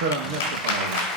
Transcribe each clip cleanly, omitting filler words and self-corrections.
Però no és que paraules.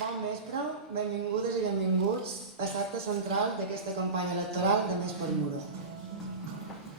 Bon vespre, benvingudes i benvinguts a l'acte central d'aquesta campanya electoral de Més per Muro.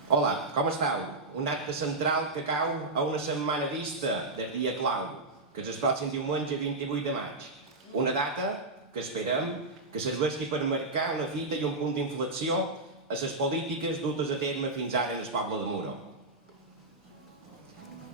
Hola, com esteu? Un acte central que cau a una setmana vista del dia clau, que és el pròxim diumenge 28 de maig. Una data que esperem que serveixi per marcar una fita i un punt d'inflexió a les polítiques dutes a terme fins ara en el poble de Muro.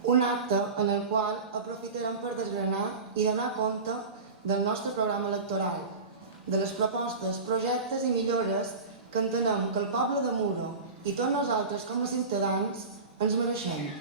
Un acte en el qual aprofitarem per desgranar i donar compte del nostre programa electoral, de les propostes, projectes i millores que entenem que el poble de Muro i tots nosaltres com a ciutadans ens mereixem.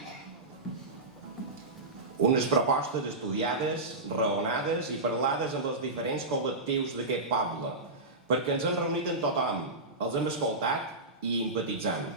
Unes propostes estudiades, raonades i parlades amb els diferents col·lectius d'aquest poble, perquè ens hem reunit amb tothom, els hem escoltat i empatitzant.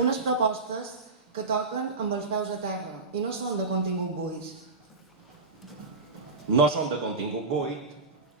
Unes propostes que toquen amb els peus a terra i no són de contingut buits. No són de contingut buit,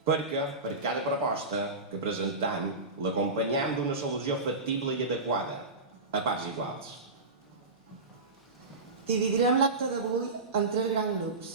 perquè per cada proposta que presentam l'acompanyem d'una solució factible i adequada, a parts iguals. Dividirem l'acte d'avui en 3 grans grups.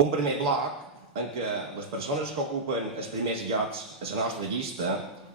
Un primer bloc en què les persones que ocupen els primers llocs a la nostra llista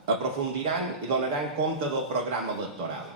aprofundiran i donaran compte del programa electoral.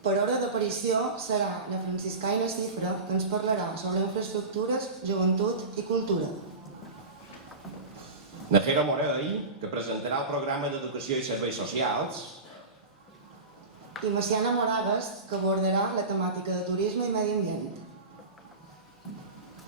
Per hora d'aparició serà la franciscaina Cifra, que ens parlarà sobre infraestructures, joventut i cultura. Na Jero Morell, que presentarà el programa d'educació i serveis socials. I Maciana Moragas, que abordarà la temàtica de turisme i medi ambient.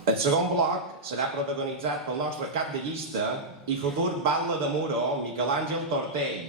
El segon bloc serà protagonitzat pel nostre cap de llista i futur batlle de Muro, Miquel Àngel Tortell.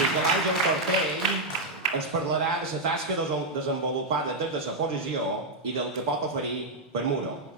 Miquel Àngel Tortell ens parlarà de la tasca desenvolupada des de la posició i del que pot oferir per Muro.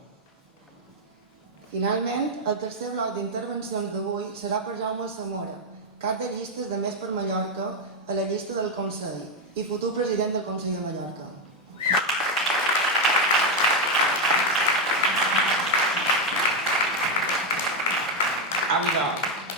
Finalment, el tercer bloc d'intervencions d'avui serà per Jaume Zamora, cap de llistes de Més per Mallorca a la llista del Consell i futur president del Consell de Mallorca.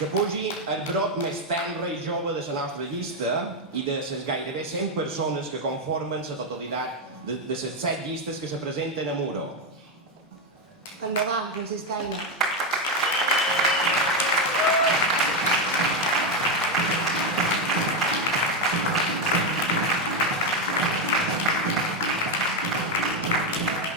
Que pugi el brot més tenre i jove de la nostra llista i de les gairebé 100 persones que conformen la totalitat de les 7 llistes que se presenten a Muro. Endavant, franciscaina.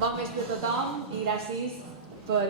Bon vespre a tothom i gràcies per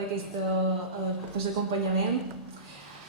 l'acompanyament.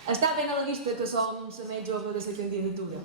Està ben a la vista que som la més jove de la candidatura.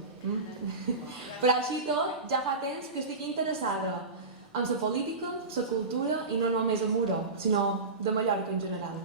Però així tot, ja fa temps que estic interessada en la política, la cultura i no només a Muro, sinó de Mallorca en general.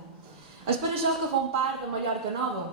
És per això que fem part de Mallorca Nova,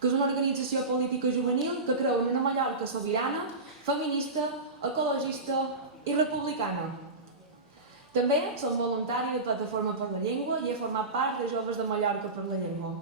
que és una organització política juvenil que creu en una Mallorca sobirana, feminista, ecologista i republicana. També som voluntari de Plataforma per la Llengua i he format part de Joves de Mallorca per la Llengua.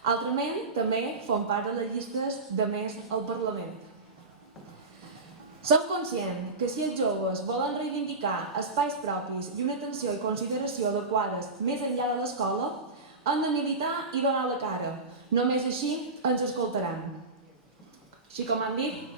Altrament, també fem part de les llistes de Més al Parlament. Som conscients que si els joves volen reivindicar espais propis i una atenció i consideració adequades més enllà de l'escola, han de militar i donar la cara. Només així ens escoltaran. Així com han dit,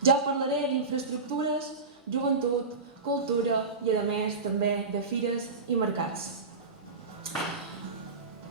jo parlaré d'infraestructures, joventut, cultura i, a més, també de fires i mercats.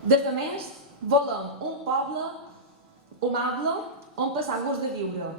Des de Més, volem un poble amable on passar gust de viure.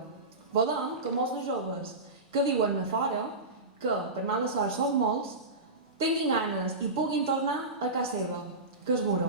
Volem que molts de joves que viuen a fora, que per mala sort són molts, tinguin ganes i puguin tornar a casa seva, que és Muro.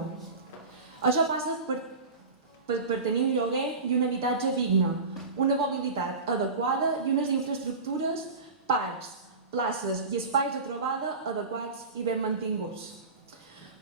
Això passa per tenir un lloguer i un habitatge digne, una mobilitat adequada i unes infraestructures, parcs, places i espais de trobada adequats i ben mantinguts.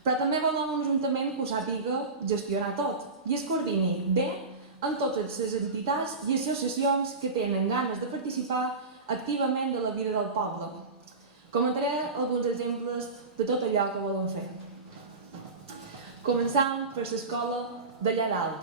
Però també volem un ajuntament que ho sàpiga gestionar tot i es coordini bé amb totes les entitats i associacions que tenen ganes de participar activament de la vida del poble. Comentaré alguns exemples de tot allò que volen fer. Començant per l'escola d'allà dalt,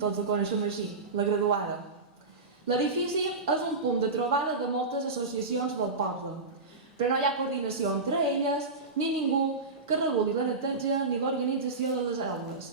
tots la coneixem així, la graduada. L'edifici és un punt de trobada de moltes associacions del poble, però no hi ha coordinació entre elles ni ningú que reguli la neteja ni l'organització de les aules.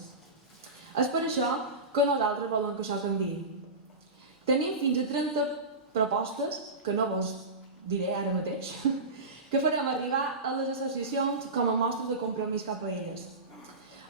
És per això que nosaltres volem que això canviï. Tenim fins a 30 propostes, que no vos diré ara mateix, que farem arribar a les associacions com a mostres de compromís cap a elles.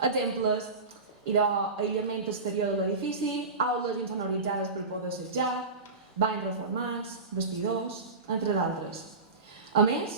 Exemples: aïllament exterior de l'edifici, aules insonoritzades per poder assetjar, banys reformats, vestidors, entre d'altres. A més,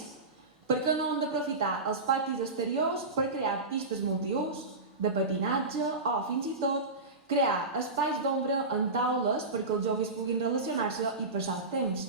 per què no hem d'aprofitar els patis exteriors per crear pistes multiús, de patinatge o, fins i tot, crear espais d'ombra en taules perquè els joves puguin relacionar-se i passar el temps.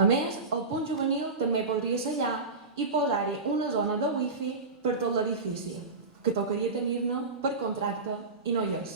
A més, el punt juvenil també podria ser allà i posar-hi una zona de wifi per tot l'edifici, que tocaria tenir-ne per contracte i no hi és.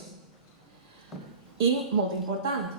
I, molt important,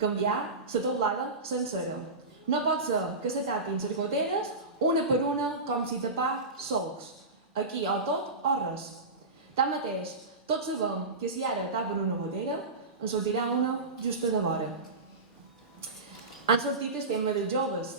canviar la teulada sencera. No pot ser que se tapin les goteres una per una com si tapar solcs. Aquí o tot o res. Tanmateix, tots sabem que si ara tapen una gotera, en sortirà una justa de vora. Han sortit el tema dels joves,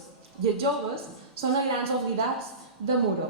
i els joves són els grans oblidats de Muro,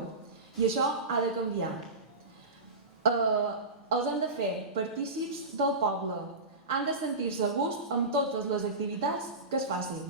i això ha de canviar. Els han de fer partícips del poble, han de sentir-se a gust amb totes les activitats que es facin,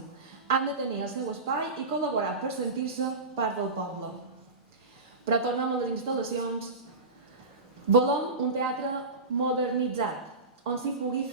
han de tenir el seu espai i col·laborar per sentir-se part del poble. Però tornem a les instal·lacions. Volem un teatre modernitzat, on s'hi puguin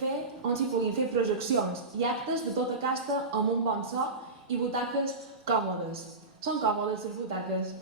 fer projeccions i actes de tota casta amb un bon so i butaques còmodes. Són còmodes les butaques?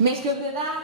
Més que agradar,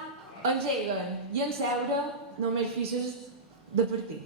engeguen i en seure només fixes de partir.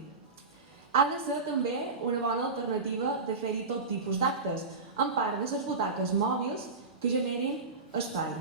Ha de ser també una bona alternativa de fer-hi tot tipus d'actes, en part de les butaques mòbils que generin espai.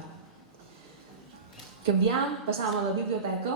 Canviant, passam a la biblioteca.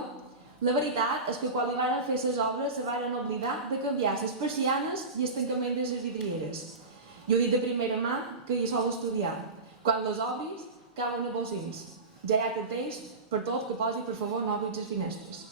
La veritat és que quan li van fer les obres se van oblidar de canviar les persianes i el tancament de les vidrieres. Jo he dit de primera mà que hi sol estudiar. Quan les obris, cauen a bocins. Ja hi ha cartells per tot que posi, per favor, no obris les finestres.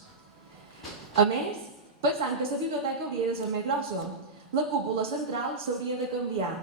A més, pensant que la biblioteca hauria de ser més grossa, la cúpula central s'hauria de canviar.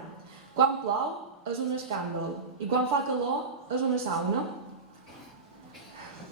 Quan plou és un escàndol i quan fa calor és una sauna.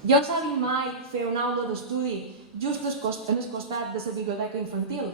Jo no s'ha vist mai fer una aula d'estudi just en el costat de la biblioteca infantil.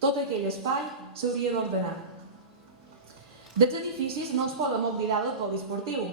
Tot aquell espai s'hauria d'ordenar. Dels edificis no ens podem oblidar del poliesportiu,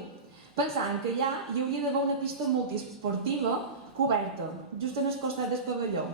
pensant que allà hi hauria d'haver una pista multiesportiva coberta, just en el costat del pavelló.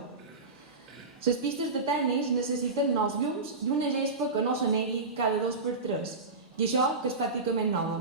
Les pistes de tennis necessiten nous llums i una gespa que no se negui cada 2x3, i això que és pràcticament nova.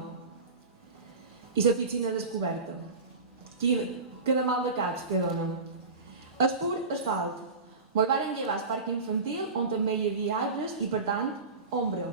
I la piscina descoberta. Que de mal de caps que donen. És pur asfalt. Ens van llevar al parc infantil, on també hi havia arbres i, per tant, ombra.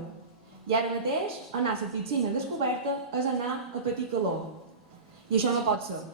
I ara mateix, anar a la piscina descoberta és anar a patir calor. I això no pot ser.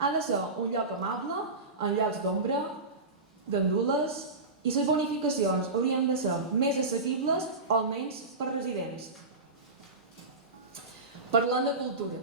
Ha de ser un lloc amable, en llocs d'ombra, gandules, i les bonificacions haurien de ser més assequibles o almenys per residents. Parlant de cultura.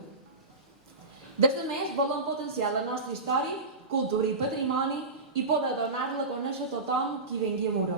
Des de més, volem potenciar la nostra història, cultura i patrimoni i poder donar-la a conèixer a tothom qui vingui a Muro.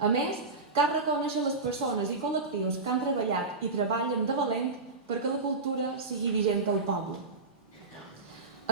A més, cal reconèixer les persones i col·lectius que han treballat i treballen de valent perquè la cultura sigui vigent al poble.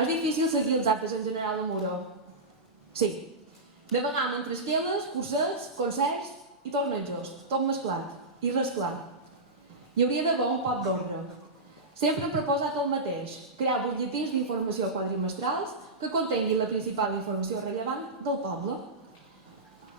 És difícil seguir els actes en general a Muro. Sí, navegam entre esqueles, cursets, concerts i tornejos, tot mesclat i res clar. Hi hauria d'haver un poc d'ordre. Sempre hem proposat el mateix, crear butlletins d'informació quadrimestrals que contenguin la principal informació rellevant del poble.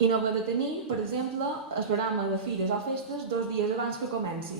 I no haver de tenir, per exemple, el programa de fires o festes 2 dies abans que comenci.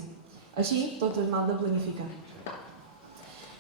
Així, tot és mal de planificar.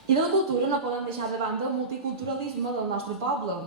I de la cultura no podem deixar de banda el multiculturalisme del nostre poble.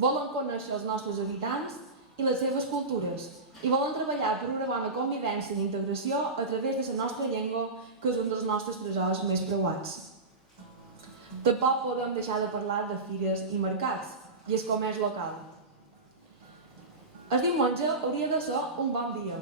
Volen conèixer els nostres habitants i les seves cultures, i volen treballar per una bona convivència i integració a través de la nostra llengua, que és un dels nostres tresors més preuats. Tampoc podem deixar de parlar de fires i mercats, i el comerç local. El diumenge hauria de ser un bon dia,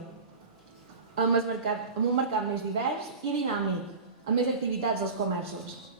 amb un mercat més divers i dinàmic, amb més activitats als comerços.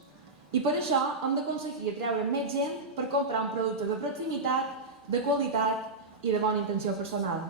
I per això hem d'aconseguir atreure més gent per comprar un producte de proximitat, de qualitat i de bona intenció personal.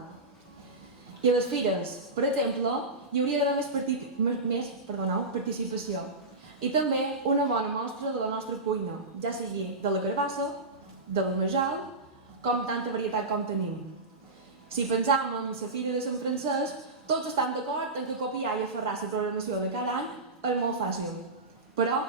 I a les fires, per exemple, hi hauria d'haver més participació. I també una bona mostra de la nostra cuina, ja sigui de la carbassa, de la majal, com tanta varietat com tenim. Si pensam en la Fira de Sant Francesc, tots estan d'acord en que copiar i aferrar la programació de cada any és molt fàcil, però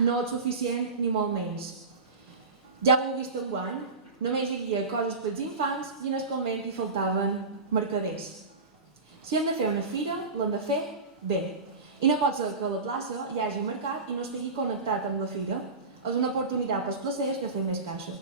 no és suficient ni molt menys. Ja ho heu vist enguany, només hi havia coses pels infants i en el convent hi faltaven mercaders. Si hem de fer una fira, l'hem de fer bé. I no pot ser que a la plaça hi hagi mercat i no estigui connectat amb la fira. És una oportunitat pels placers de fer més caixa.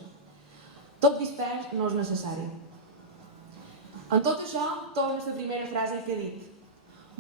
Tot dispers no és necessari. En tot això, torno a la primera frase que he dit.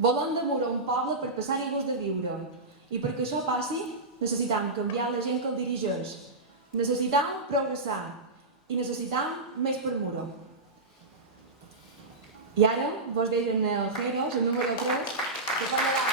Volem de Muro un poble per passar-hi gust de viure. I perquè això passi, necessitam canviar la gent que el dirigeix. Necessitam progressar. I necessitam més per Muro. I ara vos deixo en el Jero, el número 3, que parlarà.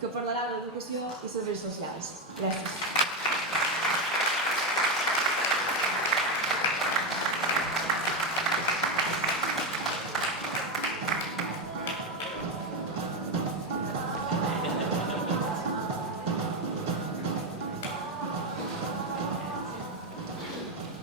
Que parlarà d'educació i serveis socials. Gràcies.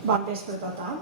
Bon vespre a tothom.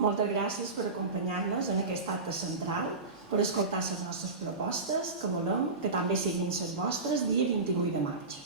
Moltes gràcies per acompanyar-nos en aquest acte central, per escoltar les nostres propostes, que volem que també siguin les vostres dia 28 de maig.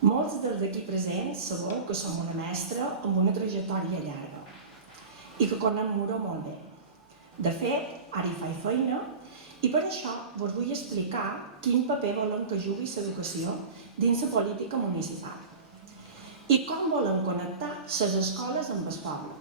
Molts dels d'aquí presents sabeu que som una mestra amb una trajectòria llarga i que conem Muro molt bé. De fet, ara hi faig feina i per això vos vull explicar quin paper volem que jugui l'educació dins la política municipal i com volem connectar les escoles amb el poble.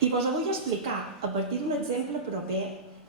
I vos vull explicar a partir d'un exemple proper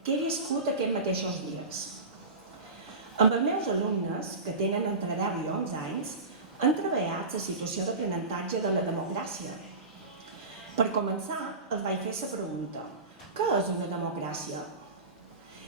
que he viscut aquests mateixos dies. Amb els meus alumnes, que tenen entre 10 i 11 anys, han treballat la situació d'aprenentatge de la democràcia. Per començar, els vaig fer la pregunta: què és una democràcia?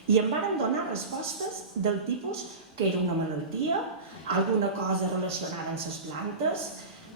I em varen donar respostes del tipus que era una malaltia, alguna cosa relacionada amb les plantes,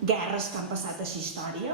guerres que han passat a la història.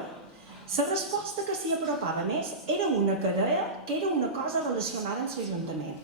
La resposta que s'hi apropava més era una que deia que era una cosa relacionada amb l'Ajuntament.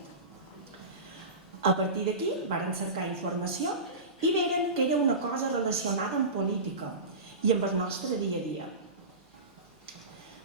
A partir d'aquí varen cercar informació i veien que era una cosa relacionada amb política i amb el nostre dia a dia.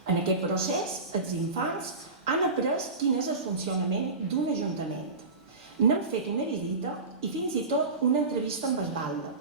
En aquest procés, els infants han après quin és el funcionament d'un ajuntament. N'hem fet una visita i fins i tot una entrevista amb Esbalda.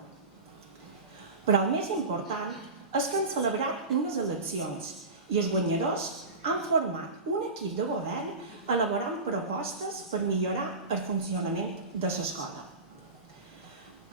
Però el més important és que han celebrat unes eleccions i els guanyadors han format un equip de govern elaborant propostes per millorar el funcionament de l'escola.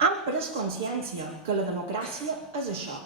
Han pres consciència que la democràcia és això: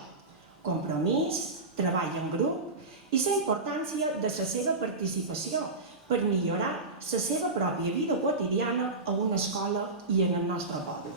compromís, treball en grup i la importància de la seva participació per millorar la seva pròpia vida quotidiana a una escola i en el nostre poble.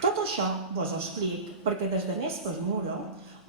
Tot això vos ho explico perquè des de Més per Muro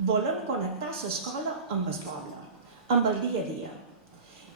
volem connectar l'escola amb el poble, amb el dia a dia,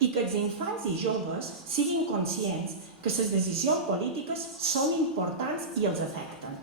i que els infants i joves siguin conscients que les decisions polítiques són importants i els afecten.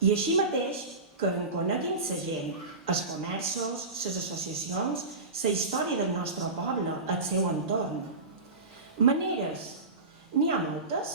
I així mateix que en coneguin la gent, els comerços, les associacions, la història del nostre poble, el seu entorn. Maneres, n'hi ha moltes.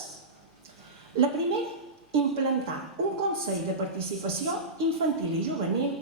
La primera, implantar un Consell de Participació Infantil i Juvenil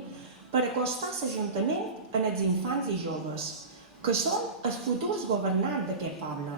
per acostar l'Ajuntament en els infants i joves, que són els futurs governants d'aquest poble.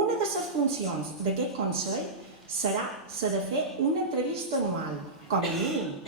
Una de les funcions d'aquest Consell serà la de fer una entrevista anual, com a mínim,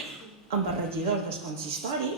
amb els regidors del consistori,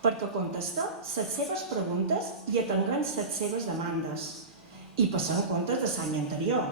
perquè contestar les seves preguntes i atenguen les seves demandes i passar comptes de l'any anterior.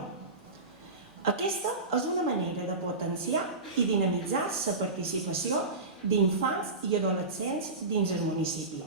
Aquesta és una manera de potenciar i dinamitzar la participació d'infants i adolescents dins el municipi.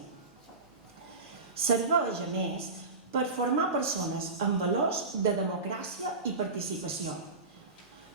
Serveix, a més, per formar persones amb valors de democràcia i participació.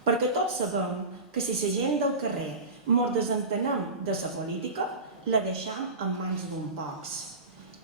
Perquè tots sabem que si la gent del carrer ens desentenem de la política, la deixem en mans d'un pocs.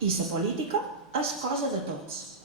I la política és cosa de tots.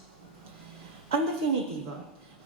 En definitiva,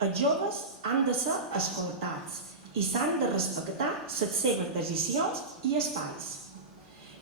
els joves han de ser escoltats i s'han de respectar les seves decisions i espais.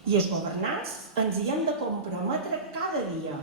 I els governants ens hi hem de comprometre cada dia.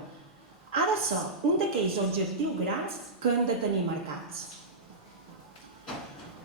Ha de ser un d'aquells objectius grans que hem de tenir marcats.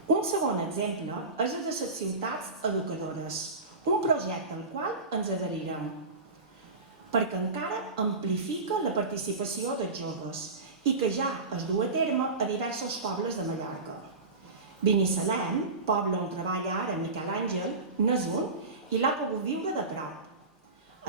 Un segon exemple és el de les ciutats educadores, un projecte al qual ens adherirem, perquè encara amplifica la participació dels joves i que ja es du a terme a diversos pobles de Mallorca. Binissalem, poble on treballa ara Miquel Àngel, n'és un i l'ha pogut viure de prop.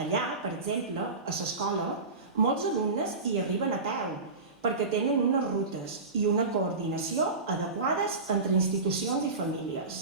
Allà, per exemple, a l'escola, molts alumnes hi arriben a peu perquè tenen unes rutes i una coordinació adequades entre institucions i famílies.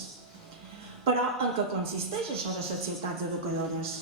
Però en què consisteix això de les ciutats educadores?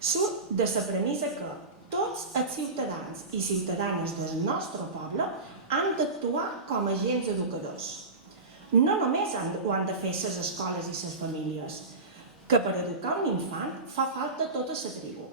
Surt de la premissa que tots els ciutadans i ciutadanes del nostre poble han d'actuar com a agents educadors. No només ho han de fer les escoles i les famílies, que per educar un infant fa falta tota la tribu.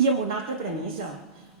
I amb una altra premissa,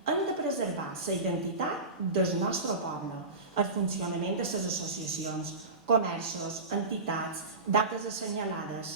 hem de preservar la identitat del nostre poble, el funcionament de les associacions, comerços, entitats, dates assenyalades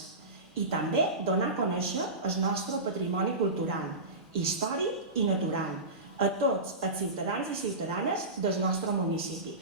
i també donar a conèixer el nostre patrimoni cultural, històric i natural a tots els ciutadans i ciutadanes del nostre municipi.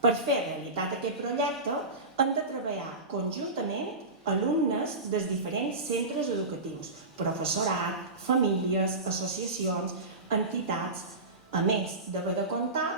Per fer realitat aquest projecte hem de treballar conjuntament alumnes dels diferents centres educatius, professorat, famílies, associacions, entitats, a més d'haver de comptar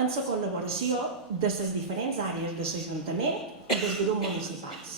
amb la col·laboració de les diferents àrees de l'Ajuntament i dels grups municipals.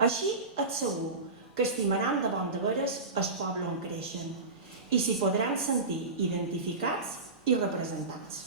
Així és segur que estimaran de bon de veres el poble on creixen i s'hi podran sentir identificats i representats.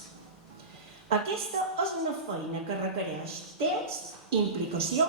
Aquesta és una feina que requereix temps, implicació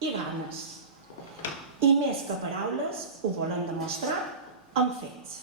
i ganes. I més que paraules, ho volem demostrar amb fets.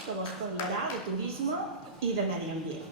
Que vos parlarà de turisme i de medi ambient.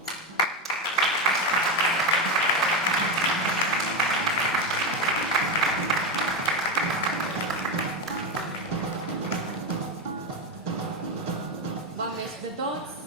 Bon vespre a tots,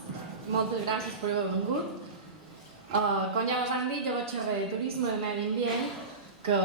moltes gràcies per haver vingut. Com ja us han dit, jo vaig xerrar de turisme i de medi ambient, que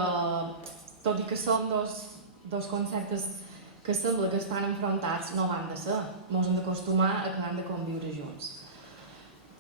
tot i que són dos conceptes que sembla que estan enfrontats, no ho han de ser. Ens hem d'acostumar a que han de conviure junts.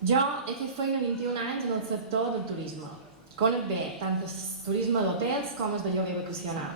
Jo he fet feina 21 anys en el sector del turisme. Conec bé tant el turisme d'hotels com el de lloguer vacacional.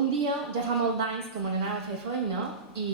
Un dia, ja fa molts anys que me n'anava a fer feina i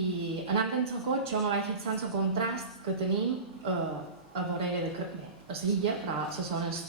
anant en el cotxe me vaig fixar en el contrast que tenim a vorera de Carme, a l'illa, però a les zones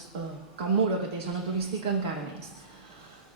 com Muro, que té zona turística, encara més.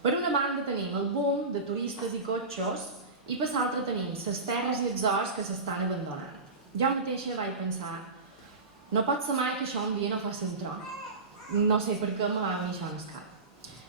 Per una banda tenim el boom de turistes i cotxos i per l'altra tenim les terres i els horts que s'estan abandonant. Jo mateixa vaig pensar, no pot ser mai que això un dia no faci un tron. No sé per què me va venir això en el cap.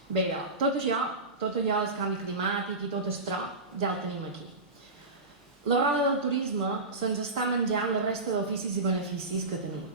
Bé, tot allò del canvi climàtic i tot el tron ja el tenim aquí. La roda del turisme se'ns està menjant la resta d'oficis i beneficis que tenim.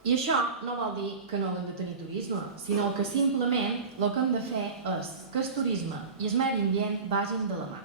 I això no vol dir que no hem de tenir turisme, sinó que simplement el que hem de fer és que el turisme i el medi ambient vagin de la mà.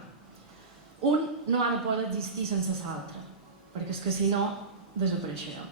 Un no ha de poder existir sense l'altre, perquè és que si no, desapareixerà.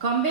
Com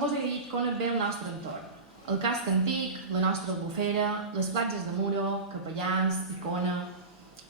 vos he dit, conec bé el nostre entorn. El casc antic, la nostra albufera, les platges de Muro, Capellans, Icona...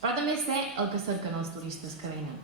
Però també sé el que cerquen els turistes que venen.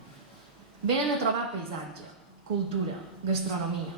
Venen a trobar paisatge, cultura, gastronomia.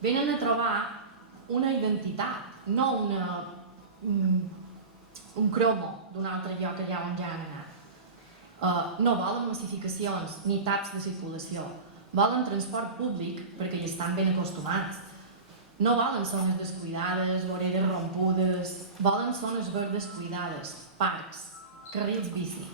Venen a trobar una identitat, no un cromo d'un altre lloc allà on ja han anat. No volen massificacions ni taps de circulació. Volen transport públic perquè hi estan ben acostumats. No volen zones descuidades, voreres rompudes. Volen zones verdes cuidades, parcs, carrils bici.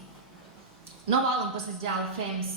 No volen passejar al FEMS,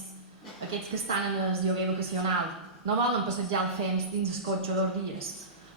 aquests que estan en el lloguer vacacional, no volen passejar al FEMS dins el cotxe d'or dies.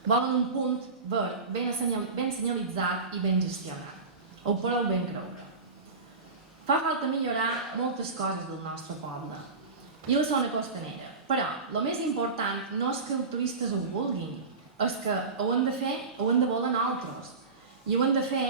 Volen un punt verd, ben senyalitzat i ben gestionat. Ho podeu ben creure. Fa falta millorar moltes coses del nostre poble i la zona costanera. Però el més important no és que els turistes ho vulguin, és que ho hem de fer, ho hem de voler nosaltres. I ho hem de fer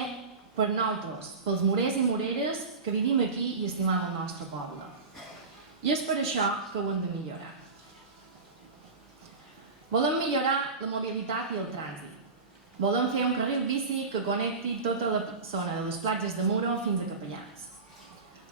per nosaltres, pels morers i moreres que vivim aquí i estimam el nostre poble. I és per això que ho hem de millorar. Volem millorar la mobilitat i el trànsit. Volem fer un carril bici que connecti tota la zona de les platges de Muro fins a Capellans.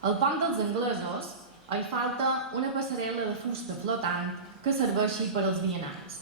Al pont dels anglesos hi falta una passarel·la de fusta flotant que serveixi per als vianants.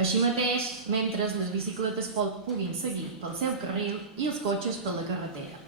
Així mateix, mentre les bicicletes puguin seguir pel seu carril i els cotxes per la carretera.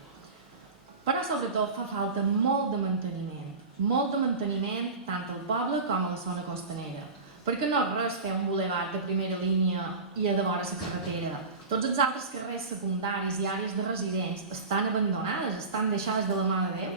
Però sobretot fa falta molt de manteniment tant al poble com a la zona costanera, perquè no és res fer un bulevard de primera línia i a de vora la carretera. Tots els altres carrers secundaris i àrees de residents estan abandonades, estan deixades de la mà de Déu.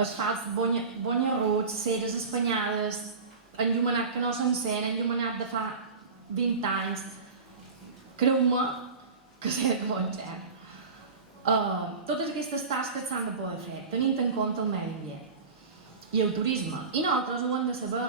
Asfalts bonyarruts, ceres espanyades, enllumenat que no s'encén, enllumenat de fa 20 anys. Creu-me que sé de què ho encén. Totes aquestes tasques s'han de poder fer, tenint en compte el medi ambient i el turisme. I nosaltres ho hem de saber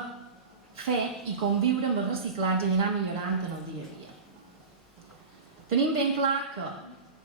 fer i conviure amb el reciclatge i anar millorant en el dia a dia. Tenim ben clar que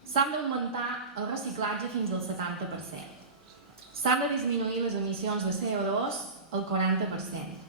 s'han d'augmentar el reciclatge fins al 70%. S'han de disminuir les emissions de CO2 al 40%.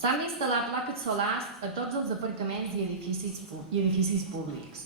S'han d'instal·lar plaques solars a tots els aparcaments i edificis públics.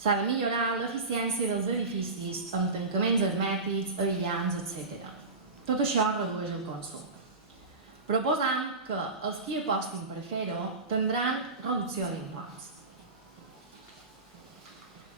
S'ha de millorar l'eficiència dels edificis amb tancaments hermètics, aïllants, etc. Tot això redueix el consum. Proposam que els qui apostin per fer-ho tindran reducció d'imposts.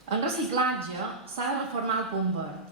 En reciclatge s'ha de reformar el punt verd.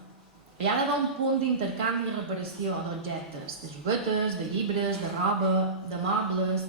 Hi ha d'haver un punt d'intercanvi i reparació d'objectes, de juguetes, de llibres, de roba, de mobles.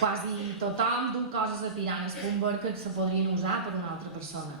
Quasi tothom du coses a tirar en el punt verd que se podrien usar per una altra persona.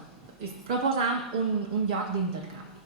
Proposam un lloc d'intercanvi.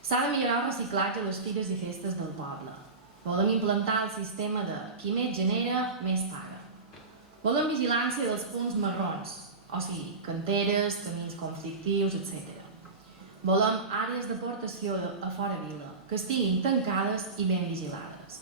S'ha de millorar el reciclatge a les fires i festes del poble. Volem implantar el sistema de qui més genera, més paga. Volem vigilància dels punts marrons, o sigui, canteres, camins conflictius, etc. Volem àrees d'aportació a fora vila, que estiguin tancades i ben vigilades.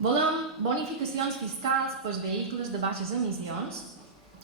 Volem bonificacions fiscals pels vehicles de baixes emissions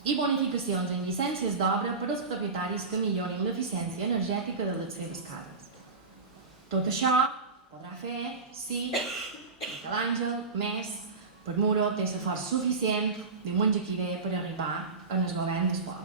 i bonificacions en llicències d'obra per als propietaris que millorin l'eficiència energètica de les seves cases. Tot això podrà fer si Miquel Àngel Més per Muro té la força suficient diumenge que ve per arribar en el govern del poble.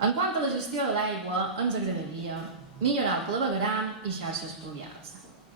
En quant a la gestió de l'aigua, ens agradaria millorar el clavegueram i xarxes pluvials.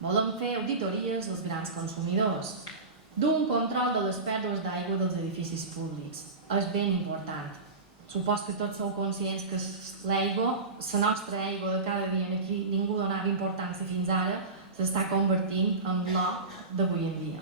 Volem fer auditories als grans consumidors, d'un control de les pèrdues d'aigua dels edificis públics. És ben important. Supos que tots sou conscients que l'aigua, la nostra aigua de cada dia aquí, ningú donava importància fins ara, s'està convertint en l'or d'avui en dia.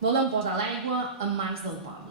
Volem posar l'aigua en mans del poble.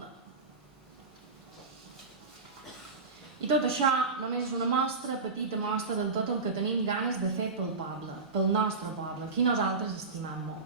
I tot això només és una mostra, petita mostra de tot el que tenim ganes de fer pel poble, pel nostre poble, qui nosaltres estimam molt.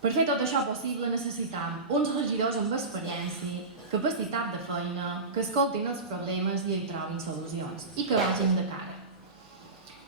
Per fer tot això possible necessitam uns regidors amb experiència, capacitat de feina, que escoltin els problemes i hi trobin solucions i que vagin de cara.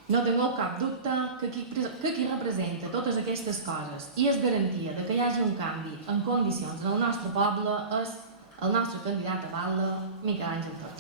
No tingueu cap dubte que qui representa totes aquestes coses i és garantia de que hi hagi un canvi en condicions en el nostre poble és el nostre candidat a batlle, Miquel Àngel Torra.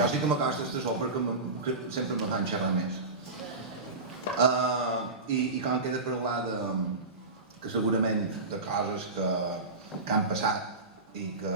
Jo sí que me costa estar sol perquè sempre me fan xerrar més. I com queda parlar que segurament de coses que han passat i que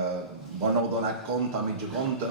no heu donat compte o mitja compte,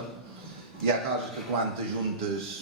hi ha coses que quan t'ajuntes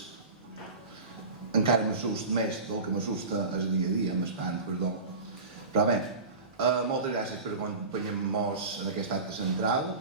encara m'assusta més del que m'assusta el dia a dia, m'espant, perdó. Però bé, moltes gràcies per acompanyar-nos en aquest acte central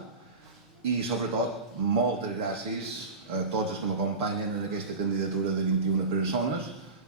i sobretot moltes gràcies a tots els que m'acompanyen en aquesta candidatura de 21 persones,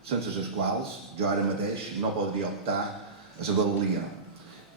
sense les quals jo ara mateix no podria optar a la batllia.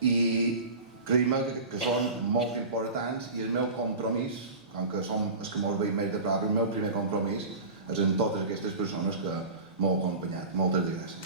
I creiem que són molt importants i el meu compromís com que som els que mos veiem més de prop, el meu primer compromís és amb totes aquestes persones que m'heu acompanyat. Moltes gràcies.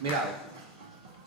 Mireu,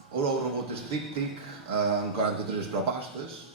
haureu rebut el tríptic amb 43 propostes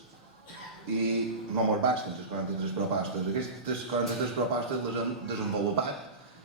i no mos basten les 43 propostes. Aquestes 43 propostes les hem desenvolupat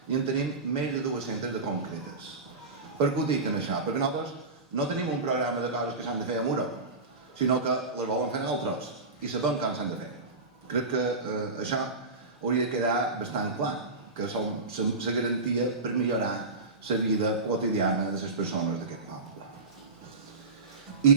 i en tenim més de 200 de concretes. Per què ho dic en això? Perquè nosaltres no tenim un programa de coses que s'han de fer a Muro, sinó que les volen fer altres i sabem com s'han de fer. Crec que això hauria de quedar bastant clar, que som la garantia per millorar la vida quotidiana de les persones d'aquest poble. I,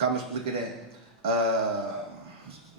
com explicaré, la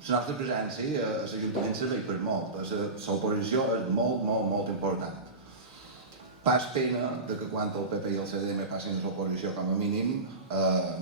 nostra presència a l'Ajuntament serveix per molt. L'oposició és molt, molt, molt important. Pas pena que quan el PP i el CDM passin a l'oposició com a mínim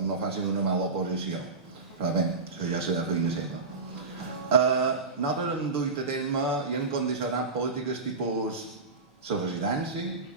no facin una mala oposició. Però bé, això ja serà feina seva. Nosaltres hem duit a terme i hem condicionat polítiques tipus la residència,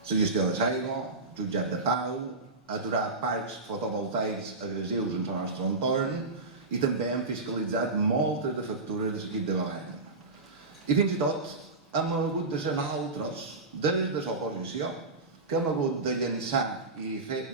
la gestió de l'aigua, jutjat de pau, aturar parcs fotovoltaics agressius en el nostre entorn i també hem fiscalitzat moltes de factures de l'equip de govern. I fins i tot hem hagut de ser nosaltres, des de l'oposició, que hem hagut de llançar i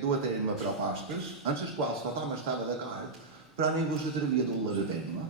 dur a terme propostes en les quals tothom estava d'acord, però ningú s'atrevia a dur-les a terme.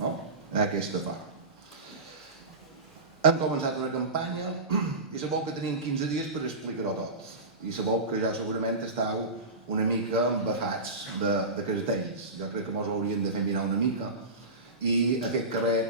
No? Aquesta part. Hem començat una campanya i sabeu que tenim 15 dies per explicar-ho tot. I sabeu que ja segurament esteu una mica embafats de cartells. Jo crec que mos haurien de fer mirar una mica. I aquest carrer...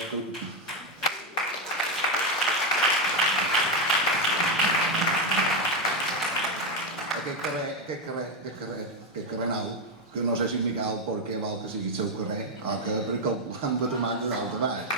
Aquest carrer nou, que no sé si Miquel per què vol que sigui el seu carrer o que perquè l'han de tomar de dalt a baix.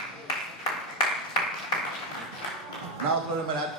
Nosaltres hem anat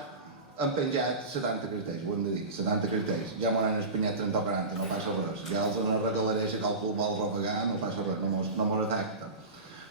penjat 70 cartells, ho hem de dir, 70 cartells. Ja m'ho han espenyat 30 o 40, no passa res. Ja els han regalaré si qualcú vol ropegar, no passa res, no mos afecta.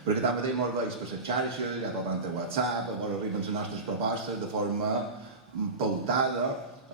Perquè també mos veus per les xarxes, ja pel de WhatsApp, mos arriben les nostres propostes de forma pautada,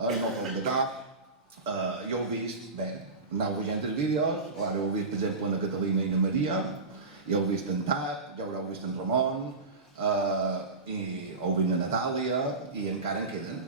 no com de cop. Jo heu vist, bé, aneu veient els vídeos, ara heu vist, per exemple, la Catalina i la Maria, ja heu vist en Tap, ja haureu vist en Ramon, i heu vist la Natàlia, i encara en queden.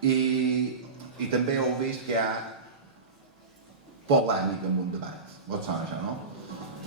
I també heu vist que hi ha polèmica en un debat. Vos sona això, no?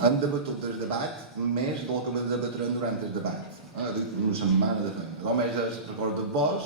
Hem debatut el debat més del que debatrem durant el debat. Una setmana de feina. Només es recorda vos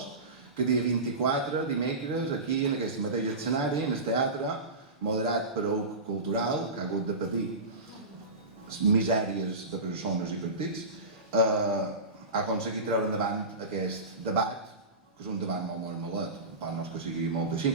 que dia 24, dimecres, aquí, en aquest mateix escenari, en el teatre, moderat per UC Cultural, que ha hagut de patir misèries de persones i partits, ha aconseguit treure endavant aquest debat, que és un debat molt malet, per no és que sigui molt així.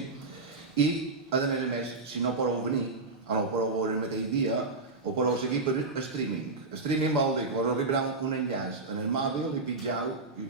I, a més, si no podeu venir, o no ho podeu veure el mateix dia, ho podeu seguir per streaming. Streaming vol dir que us arribarà un enllaç en el mòbil i pitjau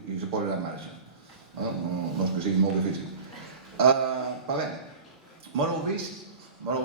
i se posarà en marxa. No és que sigui molt difícil. Però bé, m'ho heu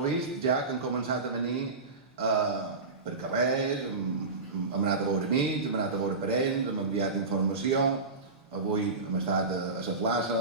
vist ja que han començat a venir per carrers, hem anat a veure amics, hem anat a veure parents, hem enviat informació, avui hem estat a la plaça,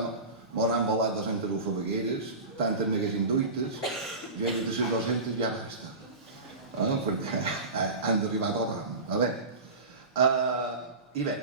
m'ho han volat 201 favegueres, tantes n'haguessin duites, jo he dit a les 200 ja basta, perquè han d'arribar a tothom. I bé,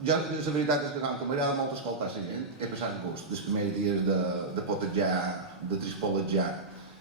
jo, la veritat és que com que m'agrada molt escoltar la gent, he passat gust dels primers dies de potejar, de trispoletjar,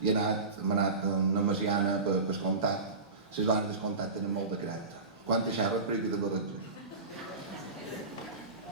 i hem anat a una masiana per comptat. Les dones del comptat tenen molt de caràcter. Quan te xerres, per aquí de corretge.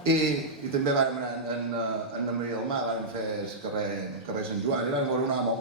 I també vam anar en la Maria del Mar, vam fer el carrer Sant Joan, i vam veure un home,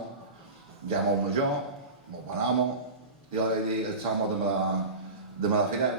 ja molt major, molt bon home, i jo li vaig dir, ets home de Madà Fidel.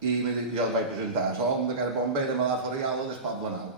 I jo el vaig presentar, som de cara bomber de Madà Ferriola del Poble Nou.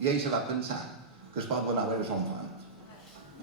I ell se va pensar que el Poble Nou era son fant.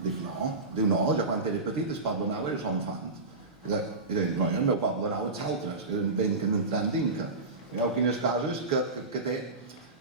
Dic, no. Diu, no, jo quan era petit el Poble Nou era son fant. I dic, no, el meu Poble Nou ets altres, que ven que n'entrant dinca. Veieu quines coses que té,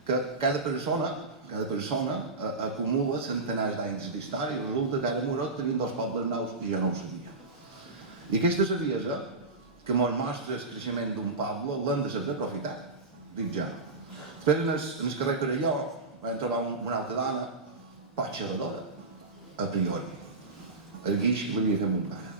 que cada persona acumula centenars d'anys d'història, i resulta que ara a Morot tenim 2 pobles nous i jo no ho sabia. I aquesta saviesa que mos mostra el creixement d'un poble l'hem de saber aprofitar, dic jo. Després en el carrer Caralló vam trobar una altra dona, poc xerradora, a priori. el guix l'havia fet mon pare.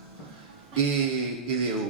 I diu,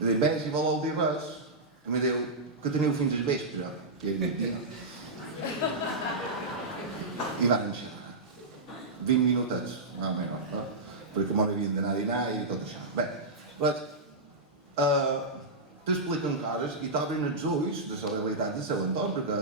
bé, si voleu dir res, i me diu, que teniu fins al vespre. I ell diu, i van xerrar. 20 minutets, més o menys, perquè m'ho havien d'anar a dinar i tot això. Bé, t'expliquen coses i t'obren els ulls de la realitat del seu entorn, perquè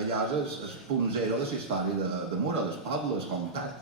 allà és el punt zero de la història de Mura, del poble, del comtat.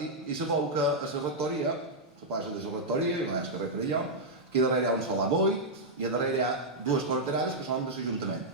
I sabeu que a la rectoria, la plaça de la rectoria, i és carrer per allò, aquí darrere hi ha un solar buit i a darrere hi ha dues quarterades que són de l'Ajuntament.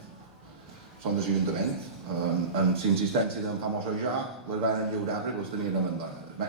Són de l'Ajuntament. Amb l'insistència d'en famoso jo, les van lliurar perquè les tenien abandonades. Bé,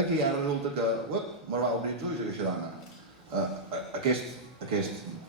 aquí ja resulta que, me'n va obrir els ulls aquesta dona.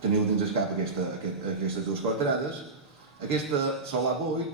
Teniu dins el cap aquestes dues quarterades. Aquesta solar buit,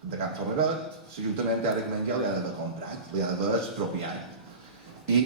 de Can Ferregat, l'Ajuntament teòricament ja li ha d'haver comprat, li ha d'haver expropiat. I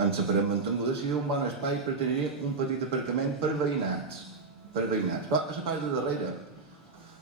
ens separem mantinguda si hi ha un bon espai per tenir un petit aparcament per veïnats. Però a la part de darrere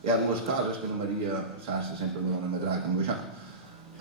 hi ha dues coses que la Maria Sassa sempre me dona matraca amb això.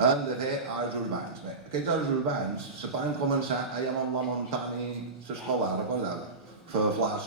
Han de fer horts urbans. Bé, aquests horts urbans se poden començar allà on la muntanya s'escolar, recordeu? Feia flors.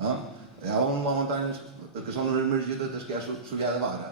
Allà on la muntanya, que són unes margetetes que hi ha sollada de vora.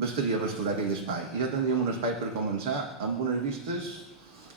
Bastaria restaurar aquell espai. I ja tindríem un espai per començar amb unes vistes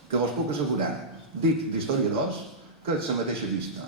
que vos puc assegurar, dit d'historiadors, que és la mateixa vista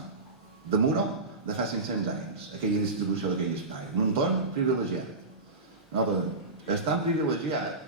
de Muro de fa 500 anys, aquella distribució d'aquell espai. Un entorn privilegiat. És tan privilegiat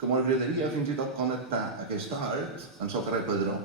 que m'agradaria fins i tot connectar aquest hort amb el carrer Pedró,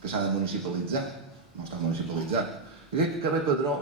que s'ha de municipalitzar. No està municipalitzat. I aquest carrer Pedró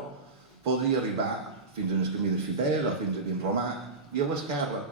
podria arribar fins al camí dels Fiters o fins a Vinromà i a l'esquerra,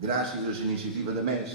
gràcies a la iniciativa de més,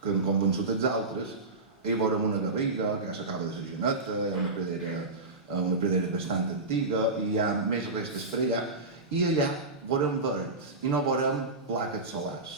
que han convençut els altres, hi veurem una garriga que ja s'acaba de la geneta, una pradera bastant antiga, i hi ha més restes per allà, i allà veurem verd, i no veurem plaques solars,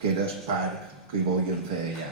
que era el parc que hi volien fer allà.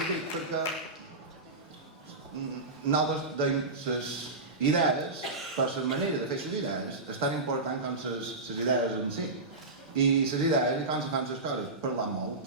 Ho dic perquè nosaltres tenim les idees, per la manera de fer les idees, és tan important com les idees en si. I les idees, i com se fan les coses, parlar molt.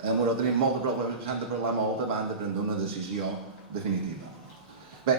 Però tenim molts problemes que s'han de parlar molt abans de prendre una decisió definitiva. Bé,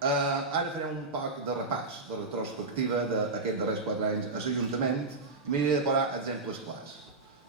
ara farem un poc de repàs, de retrospectiva d'aquests darrers 4 anys a l'Ajuntament i miraré de posar exemples clars.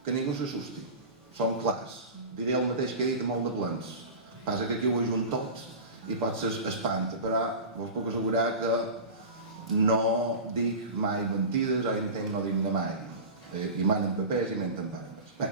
Que ningú s'assusti, són clars. Diré el mateix que he dit a molt de plens. Passa que aquí ho ajunt tot i potser espanta, però us puc assegurar que no dic mai mentides o entenc no dir-ne mai. I manen papers i menten bandes. Bé,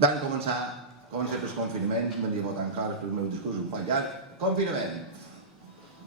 van començar, com sempre, el confinament, m'havia votat coses per el meu discurs, un poc llarg. Confinament.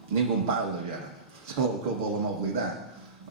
Ningú en parla ja, segur que ho volem oblidar.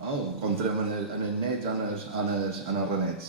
Entrem en els nets o en els renets.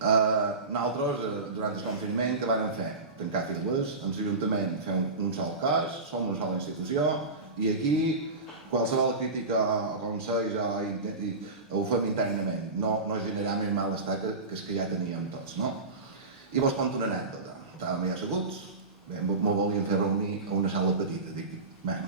Nosaltres, durant el confinament, què vam fer? Tancar files, en l'Ajuntament fem un sol cas, som una sola institució, i aquí qualsevol crítica o consells ho fem internament, no generar més malestar que el que ja teníem tots, no? I vos conto una anècdota. Estàvem ja asseguts, m'ho volien fer reunir a una sala petita, dic, bé,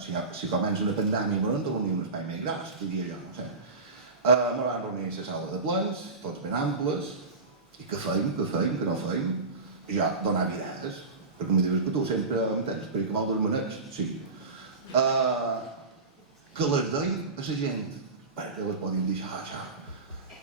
si comença una pandèmia, però no hem de reunir un espai més gros, diria jo, no sé. Me van reunir a la sala de plens, tots ben amples, i què feim, que no feim? I jo donar virades, perquè em dius que tu sempre em tens per acabar dels manets, sí. Que les deim a la gent, perquè les podien dir això.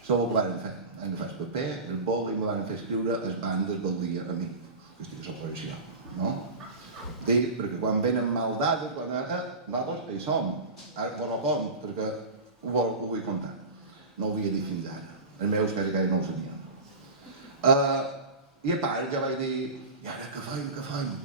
Som el que vam fer, hem agafat el paper, el bol i me van fer escriure les bandes del dia a mi, que estic a l'operació, no? Dic, perquè quan venen mal dades, nosaltres hi som, ara ho no com, perquè ho vull contar. No ho havia dit fins ara, els meus quasi no ho sabien. I a part ja vaig dir, i ara què fem?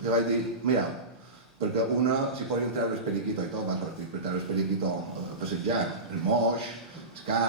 Ja vaig dir, mireu, perquè una, si podien treure el periquito i tot, va sortir per treure el periquito a passejar, el moix, el ca,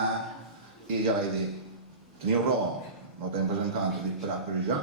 i ja vaig dir, teniu raó, no tenim res en compte, dic, però jo,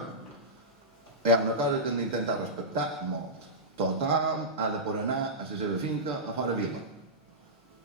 hi ha una cosa que hem d'intentar respectar molt. Tothom ha de poder anar a la seva finca a fora vila.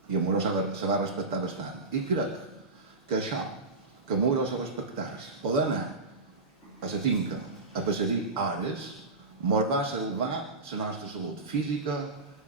I a Muro se va respectar bastant. I crec que això, que a Muro se respectés, poder anar a la finca a passejar hores, ens va salvar la nostra salut física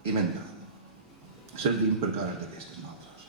i mental. servim per coses d'aquestes nosaltres.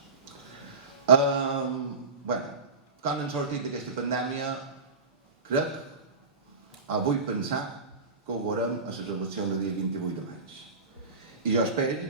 Quan hem sortit d'aquesta pandèmia, crec, vull pensar que ho veurem a les eleccions del dia 28 de maig. I jo espero,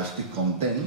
estic content,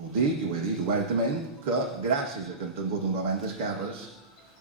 ho dic i ho he dit obertament, que gràcies a que han tingut un govern d'esquerres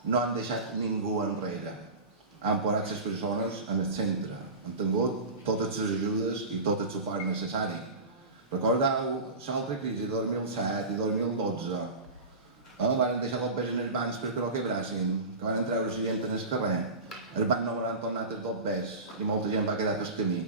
no han deixat ningú enrere. Han posat les persones en el centre, han tingut totes les ajudes i tot el suport necessari. Recordeu l'altra crisi de 2007 i 2012, van deixar els bés en els bancs perquè no quebrassin, que van treure la gent en el carrer, els bancs no van tornar els dos bés i molta gent va quedar pel camí.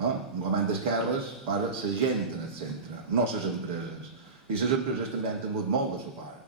Un govern d'esquerres posa la gent en el centre, no les empreses. I les empreses també han tingut molt de suport.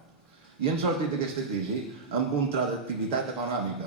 I han sortit d'aquesta crisi amb un tros d'activitat econòmica.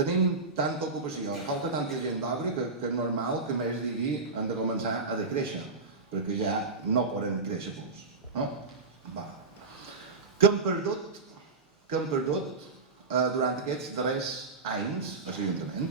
Tenim tanta ocupació, falta tanta gent d'obra que és normal que més digui han de començar a decréixer, perquè ja no poden créixer més. Què hem perdut durant aquests darrers anys a l'Ajuntament?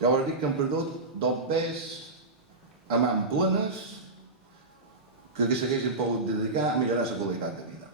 Llavors dic que hem perdut dos bés a mans plenes que s'haguessin pogut dedicar a millorar la qualitat de vida.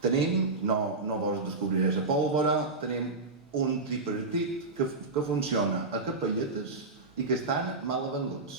Tenim, no vos descobriré la pólvora, tenim un tripartit que funciona a capelletes i que estan mal avenguts.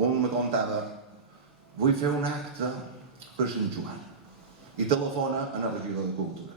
Un me contava, vull fer un acte per Sant Joan, i telefona a la regidor de Cultura.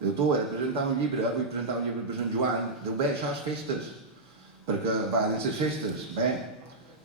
Diu, tu, he de presentar un llibre, vull presentar un llibre per Sant Joan. Diu, bé, això és festes, perquè van ser festes, bé.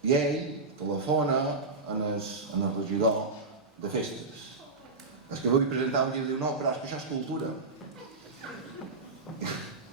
I ell telefona a el regidor de festes. És que vull presentar un llibre, diu, no, però és que això és cultura.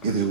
I diu,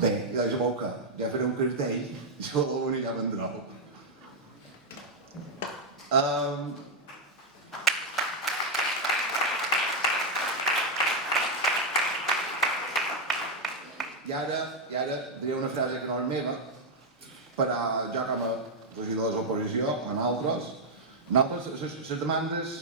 bé, ja sabeu que ja faré un cartell i si voleu venir ja vendreu. I ara diré una frase que no és meva, però jo com a regidor de l'oposició, o nosaltres, les demandes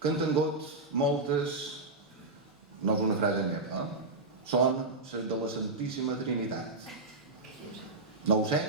que han tingut moltes, no és una frase meva, són les de la Santíssima Trinitat. No ho sé,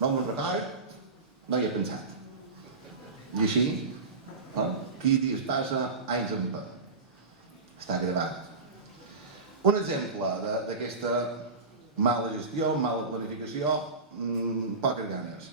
no me'n record, no hi he pensat. I així, qui dies passa, anys en pa. Està gravat. Un exemple d'aquesta mala gestió, mala planificació, poques ganes.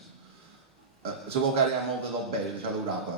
Sabeu que ara hi ha molt de dobbers, això d'Europa,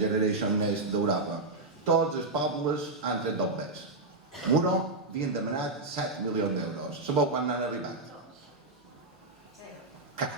Generation més d'Europa. Tots els pobles han tret dobbers. Muro havien demanat 7 milions d'euros. Sabeu quan n'han arribat? Cap.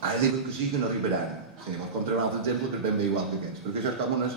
Ara diuen que sí, que no arribaran. Sí, vos contaré un altre exemple que és ben bé igual que aquests, perquè això és com una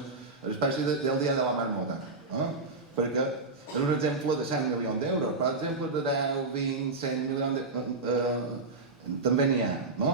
espècie del dia de la marmota. Perquè és un exemple de 100 milions d'euros, per exemple de 10, 20, 100 milions d'euros, també n'hi ha, no?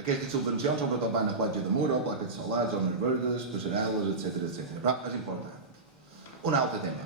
Aquestes subvencions sobretot van a platja de Muro, plaques solars, zones verdes, passarel·les, etc. Però és important. Un altre tema.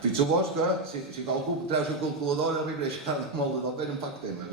Fixeu-vos que si qualcú treu la calculadora arriba a deixar molt de tot en pocs temes.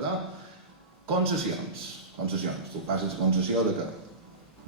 Concessions. Tu passes la concessió de què?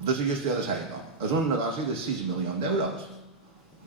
De la gestió de l'aigua. És un negoci de 6 milions d'euros.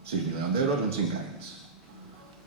6 milions d'euros en 5 anys.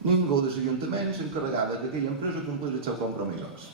Ningú de l'Ajuntament s'encarregava que aquella empresa complís els seus compromisos.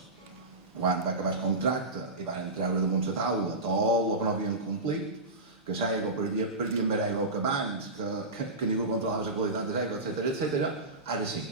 Quan va acabar el contracte i van treure damunt la taula tot el que no havien complit, que l'aigua perdien més aigua que abans, que ningú controlava la qualitat de l'aigua, etc. Ara sí.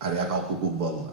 Ara hi ha qualque cub valor.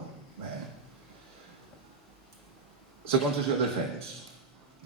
La concessió dels frens,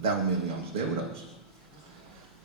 10 milions d'euros.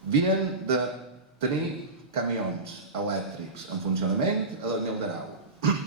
Havien de tenir camions elèctrics en funcionament a 2019.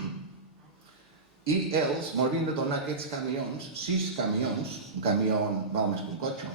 I ells m'haurien de tornar aquests camions, 6 camions, un camió val més que un cotxe,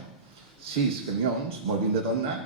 6 camions m'haurien de tornar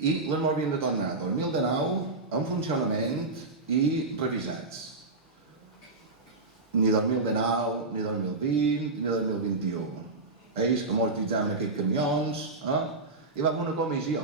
i les m'haurien de tornar 2019 en funcionament i revisats. Ni 2019, ni 2020, ni 2021. Ells amortitzaven aquests camions i va haver una comissió,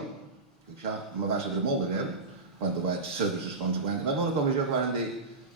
que això me va saber molt de greu, quan ho vaig saber les conseqüències, va haver una comissió que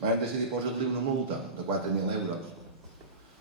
van decidir posar-li una multa de 4.000 euros.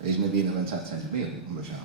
Ells n'havien avançat 100.000 amb això,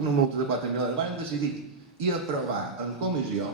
una multa de 4.000 euros. Van decidir i aprovar en comissió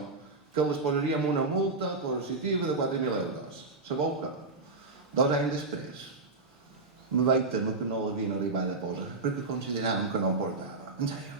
que les posaríem una multa coercitiva de 4.000 euros. Sabeu què? 2 anys després me vaig temer que no l'havien arribat a posar perquè consideraven que no em portava. En sèrio.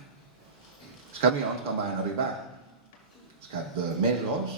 Els camions, quan van arribar, al cap de mesos,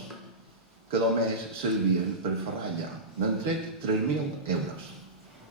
que només servien per ferralla. N'han tret 3.000 euros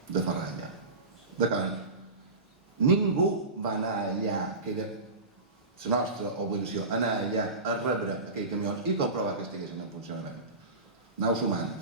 de ferralla, de casa. Ningú va anar allà, que era la nostra obligació, anar allà a rebre aquells camions i comprovar que estiguessin en funcionament. Anau sumant.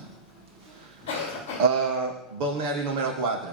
Balneari número 4.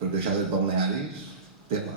Perquè això dels balnearis, tema.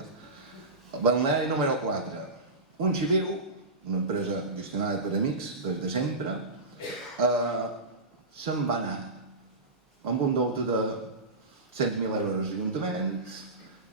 Balneari número 4. Un xiliu, una empresa gestionada per amics des de sempre, se'n va anar amb un deute de 100.000 euros als ajuntaments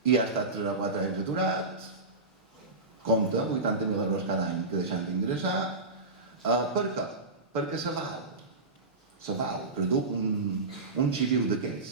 i ha estat 3 o 4 anys aturat, compta 80.000 euros cada any que deixant d'ingressar. Per què? Perquè se val per dur un xiliu d'aquests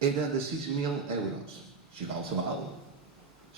era de 6.000 euros. Si val, se val.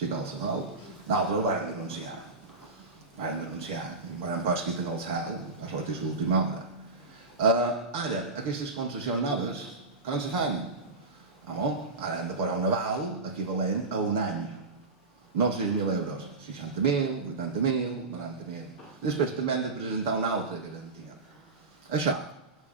Nosaltres ho vam denunciar. Van pas quitar el sal, a sortir l'última hora. Ara, aquestes concessions noves, com se fan? Ara han de posar un aval equivalent a un any. No 6.000 euros, 60.000, 80.000, 90.000. Després també han de presentar una altra garantia. Això,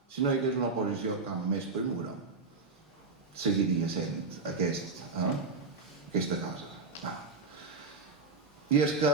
si no hi hagués una oposició com més per muro, seguiria sent aquesta cosa. I és que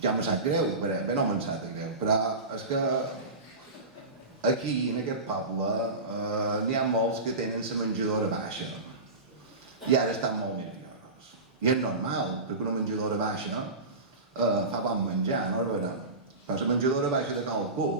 ja me sap greu, bé no me'n sap greu, però és que aquí, en aquest poble, n'hi ha molts que tenen la menjadora baixa i ara estan molt millors. I és normal, perquè una menjadora baixa fa bon menjar, no? Però la menjadora baixa de qualcú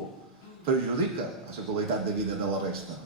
perjudica la qualitat de vida de la resta,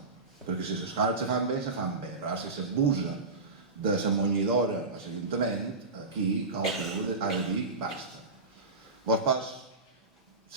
perquè si les coses se fan bé, però si s'abusa de la munyidora a l'Ajuntament, aquí qualcú ha de dir basta. Vos poso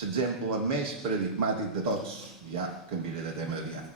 l'exemple més paradigmàtic de tots, ja canviaré de tema aviat.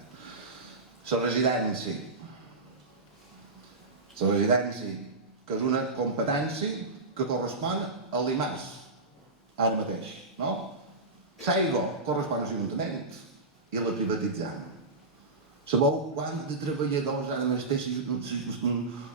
La residència, que és una competència que correspon a l'IMAS, ara mateix, no? L'aigua correspon a l'Ajuntament i la privatitzant. Sabeu quant de treballadors ara mateix té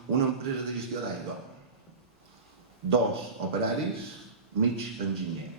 una empresa de gestió d'aigua? 2 operaris, mig enginyer.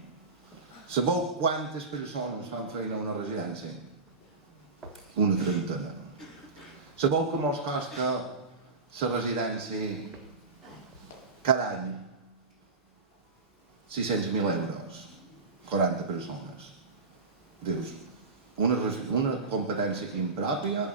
Sabeu quantes persones fan feina a una residència? Una trentena. Sabeu que mos costa la residència cada any 600.000 euros, 40 persones. Dius, una competència aquí impròpia,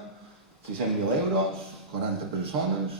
600.000 euros, 40 persones,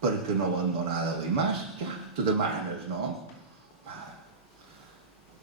perquè no l'han donada a l'IMAS, ja, te demanes, no?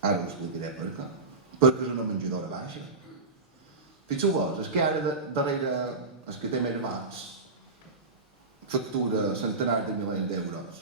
Ara ho explicaré per què. Perquè és una menjadora baixa. Fixeu-vos, és que ara darrere el que té més vots factura centenars de milers d'euros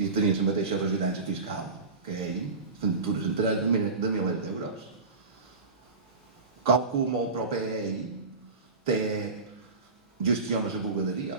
i tenia la mateixa residència fiscal que ell, factura centenars de milers d'euros. Qualcú molt proper a ell gestiona la bugaderia.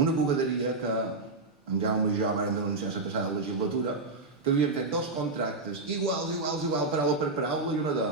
Una bugaderia que en Jaume i jo vam denunciar la passada legislatura, que havien fet 2 contractes iguals, paraula per paraula, i una de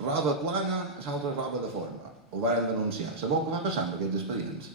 roba plana, l'altra roba de forma. Ho varen denunciar. Sabeu què va passar amb aquests expedients?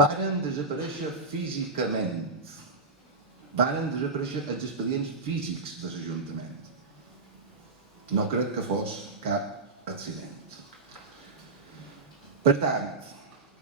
Varen desaparèixer físicament. Varen desaparèixer els expedients físics de l'Ajuntament. No crec que fos cap accident. Per tant,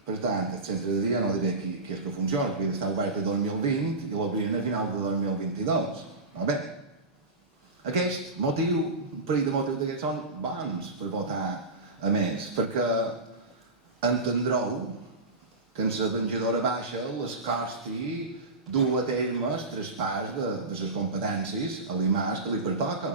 el centre de dia no diré qui és que funciona, que havia d'estar obert el 2020 i l'obrien a final de 2022. Bé, aquest motiu, un parell de motius d'aquests són bons per votar a més, perquè entendreu que en la menjadora baixa les costi dur a terme el traspàs de les competències a l'IMAS que li pertoca.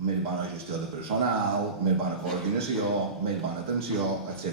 Més bona gestió de personal, més bona coordinació, més bona atenció, etc.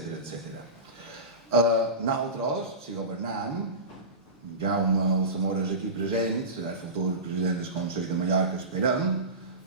Nosaltres, si governam, Jaume Alsamores aquí present, serà el futur president del Consell de Mallorca, esperem,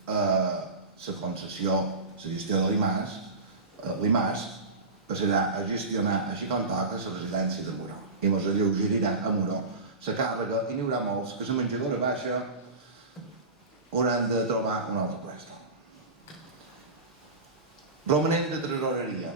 la concessió, la gestió de l'IMAS passarà a gestionar així com toca la residència de Moró. I ens alleugerirà a Moró la càrrega i n'hi haurà molts que la menjadora baixa hauran de trobar un altre lloc. Romanent de tresoreria.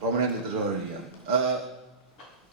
romanent de tesoreria.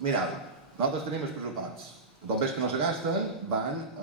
Mireu, nosaltres tenim els pressuposts. Els pes que no se gasten van a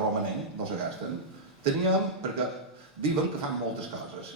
romanent, no se gasten. Teníem, perquè diuen que fan moltes coses,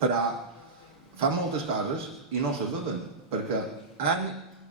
però fan moltes coses i no se veuen, perquè han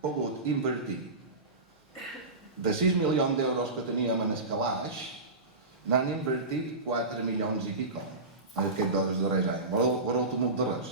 pogut invertir de 6 milions d'euros que teníem en escalaix, n'han invertit 4 milions i pico en aquests darrers anys. Veureu el tumult de res.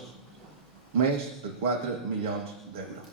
Més de 4 milions d'euros.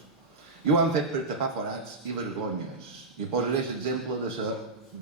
I ho han fet per tapar forats i vergonyes. I posaré l'exemple de la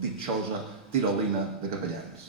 ditxosa tirolina de Capellans.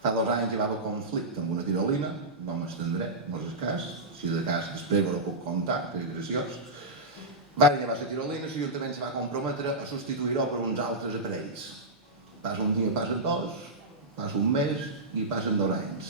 Fa 2 anys hi va haver conflicte amb una tirolina, no m'estendré, no és el cas, si de cas després ho puc contar, que és graciós. Va llevar la tirolina, l'Ajuntament se va comprometre a substituir-ho per uns altres aparells. Passa un dia, passa 2, passa un mes i passen 2 anys.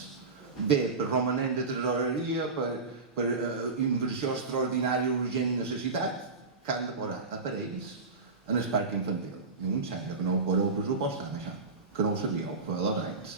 Bé, per romanent de tesoreria, per inversió extraordinària, urgent necessitat, que han de posar aparells en el parc infantil. Ningú sembla que no ho podeu pressupostar, això, que no ho sabíeu, fa 2 anys.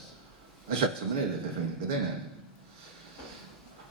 Això és la manera de fer feina que tenen.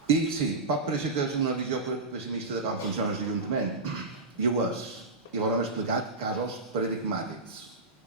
I sí, pot pareixer que és una visió pessimista de com funciona l'Ajuntament, i ho és. I ho hem explicat casos paradigmàtics.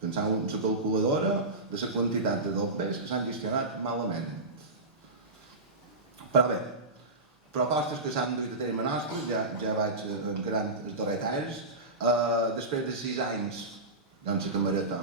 Penseu en la calculadora de la quantitat de dobbers que s'han gestionat malament. Però bé, propostes que s'han duit a terme nostres, ja vaig encarant els darrers anys. Després de 6 anys, doncs la camereta,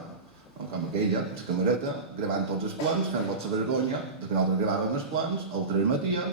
com aquella, la camereta, gravant tots els plans, fent-los la vergonya, que nosaltres gravàvem els plans, el transmetíem,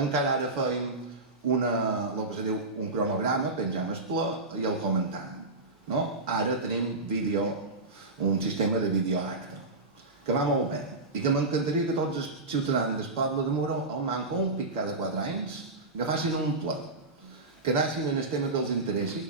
encara ara feim el que se diu un cronograma, penjam el pla i el comentam. No? Ara tenim vídeo, un sistema de videoacte, que va molt bé, i que m'encantaria que tots els ciutadans del poble de Muro, al manco un pic cada 4 anys, agafassin un pla, que anessin en el tema que els interessi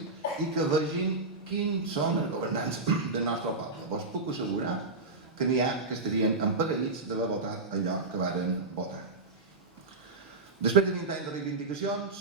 i que vegin quins són els governants del nostre poble. Vos puc assegurar que n'hi ha que estarien empagadits d'haver votat allò que varen votar. Després de 20 anys de reivindicacions,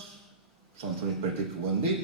són l'únic partit que ho han dit,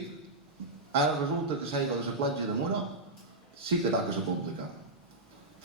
ara resulta que l'aigua de la platja de Muro sí que toca la pública.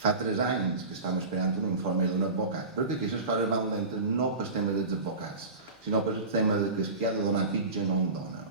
Fa 3 anys que estàvem esperant un informe d'un advocat, perquè aquí les coses van lentes no pel tema dels advocats, sinó pel tema que el que ha de donar pitja no em dona.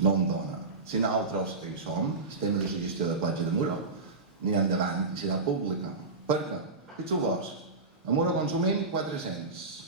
No em dona. Si nosaltres hi som, el tema de la gestió de la platja de Muro anirà endavant i serà pública. Per què? Fixeu vos, a Muro consumim 400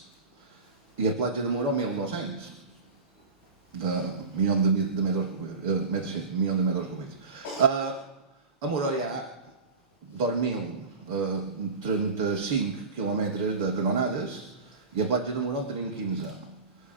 i a platja de Muro 1.200 milions de metres cúbics. A Muro hi ha 2.035 quilòmetres de canonades i a platja de Muro tenim 15.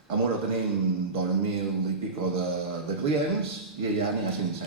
A Muro tenim 2.000 i pico de clients i allà n'hi ha 500.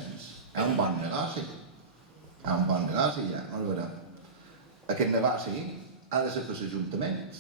Hi ha un bon negoci. Hi ha un bon negoci ja, no el veurem. Aquest negoci ha de ser per l'Ajuntament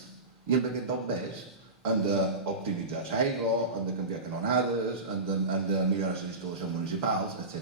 i amb aquest dobbers han d'optimitzar l'aigua, han de canviar canonades, han de millorar les instal·lacions municipals, etc.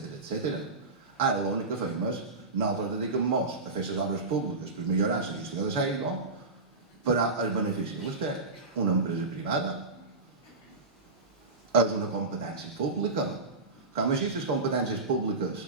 Ara l'únic que fem és nosaltres dediquem-nos a fer les obres públiques per millorar la gestió de l'aigua, però el benefici els té una empresa privada. És una competència pública. Com així les competències públiques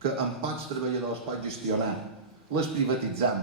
que amb pocs treballadors pots gestionar, les privatitzam.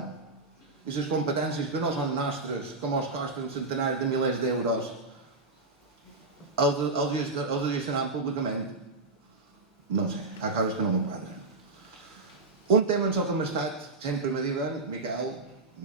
I les competències que no són nostres, com els costen centenars de milers d'euros, els gestionam públicament. No sé, hi ha coses que no m'ho quadren. Un tema en el que hem estat, sempre me diuen, Miquel,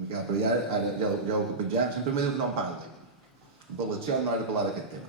però ara ja ho he penjat, sempre me diu que no en parli. Per l'acció no he de parlar d'aquest tema.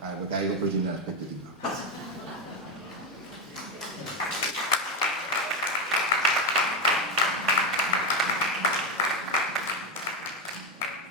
Ara que caigo per generar expectativa.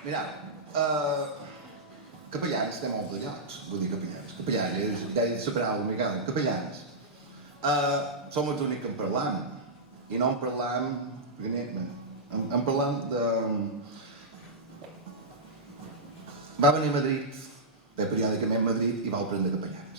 Mireu, capellans té molts de llocs, vull dir capellans. Capellans, ja he de separar el Miquel, capellans. Som els únics que en parlam, i no en parlam, en parlam de... Va venir a Madrid, ve periòdicament a Madrid i va prendre capellans.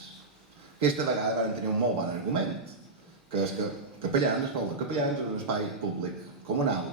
Aquesta vegada van tenir un molt bon argument, que és que capellans, escolta, capellans és un espai públic, comunal,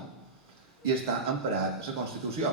i està emparat a la Constitució,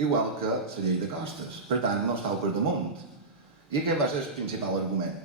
igual que la llei de costes, per tant no estàu per damunt. I aquest va ser el principal argument,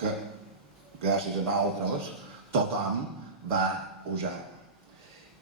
que gràcies a nosaltres tothom va usar.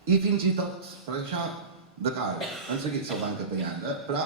I fins i tot, per això, de cara, han seguit salvant capellans, però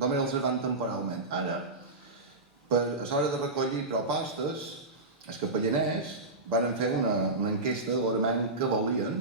només els salvant temporalment. Ara, a l'hora de recollir propostes, els capellaners van fer una enquesta de l'orament que volien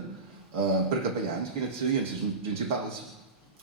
per capellans, quines serien les principals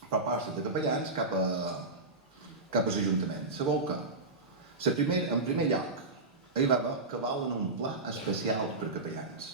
propostes de capellans cap a l'Ajuntament. Sabeu què? En primer lloc, hi va haver que volen un pla especial per capellans.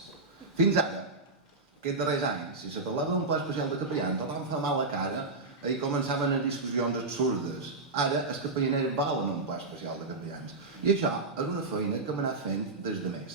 Fins ara, aquests darrers anys, si se parlava d'un pla especial de capellans, tothom fa mala cara i començaven a discussions absurdes. Ara, els capellaners volen un pla especial de capellans. I això és una feina que hem anat fent des de més.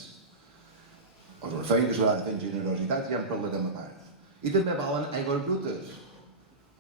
És una feina que s'haurà de fer amb generositat, ja en parlarem a part. I també volen aigües brutes.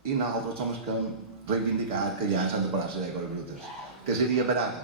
I nosaltres som els que hem reivindicat que ja s'han de parar les aigües brutes, que seria barata.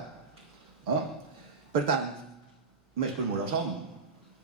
Per tant, més per morar som.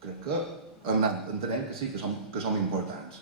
Crec que hem anat entenent que sí, que som importants.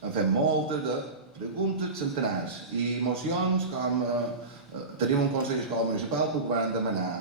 Hem fet moltes de preguntes, centenars, i mocions com tenim un Consell d'Escola Municipal que ho van demanar,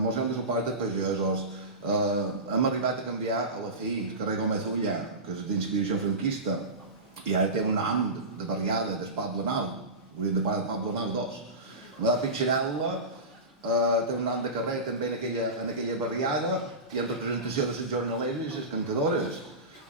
mocions de suport de pagesos, hem arribat a canviar a la fi el carrer Gómez Ulla, que és d'inspiració franquista, i ara té un nom de barriada del Poble Nou, hauríem de parlar del Poble Nou 2. La Pitxerel·la té un nom de carrer també en aquella barriada, i en representació de les jornaleres i les cantadores.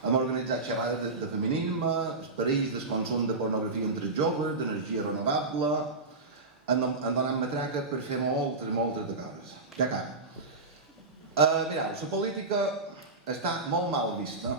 Hem organitzat xerrades de feminisme, els perills del consum de pornografia entre els joves, d'energia renovable, hem donat matraca per fer moltes de coses. Ja acabo. Mireu, la política està molt mal vista,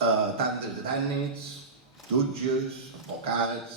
tant des de tècnics, jutges, advocats,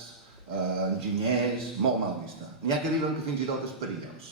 enginyers, molt mal vista. N'hi ha que diuen que fins i tot és perillós,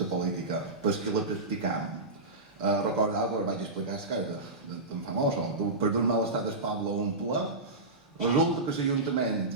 la política, pels que la practicam. Recordeu que us vaig explicar el cas d'en Famoso, per donar l'estat del poble un ple, resulta que l'Ajuntament,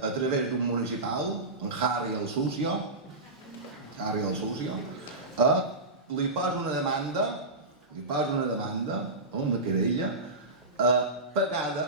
a través d'un municipal, en Harry el Sucio, li posa una demanda, una querella, pagada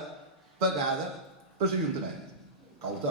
per l'Ajuntament. Escolta,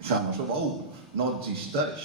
això no se vol, no existeix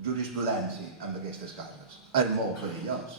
jurisprudència amb aquestes coses. És molt perillós.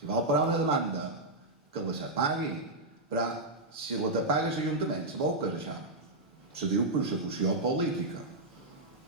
Si vol parar una demanda, que la se pagui, però si la te paga l'Ajuntament, sabeu què és això? Se diu persecució política.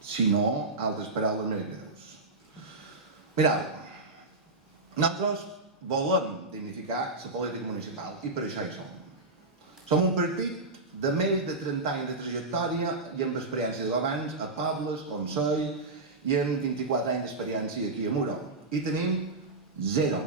Si no, altres paraules més greus. Mireu, nosaltres volem dignificar la política municipal i per això hi som. Som un partit de més de 30 anys de trajectòria i amb experiència de governs a pobles, consell i amb 24 anys d'experiència aquí a Muro. I tenim 0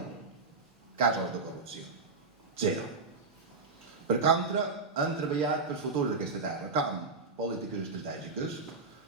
casos de corrupció. 0. Per contra, hem treballat pel futur d'aquesta terra, com polítiques estratègiques,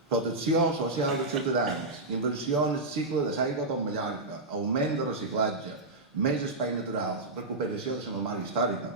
protecció social dels ciutadans, inversió en el cicle de l'aigua tot Mallorca, augment de reciclatge, més espais naturals, recuperació de la memòria històrica,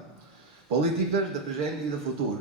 polítiques de present i de futur,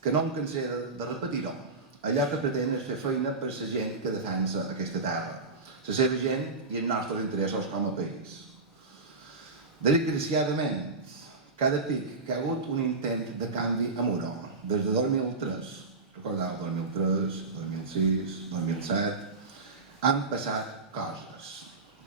que no em cansé de repetir-ho. Allò que pretén és fer feina per la gent que defensa aquesta terra, la seva gent i els nostres interessos com a país. Desgraciadament, cada pic que ha hagut un intent de canvi a Muro, des de 2003, recordeu, 2003, 2006, 2007, han passat coses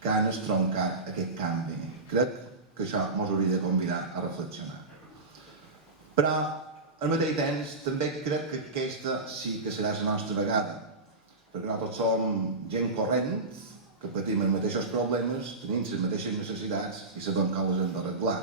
que han estroncat aquest canvi. Crec que això ens hauria de convidar a reflexionar. Però, al mateix temps, també crec que aquesta sí que serà la nostra vegada, perquè nosaltres som gent corrent, que patim els mateixos problemes, tenim les mateixes necessitats i sabem com les hem d'arreglar.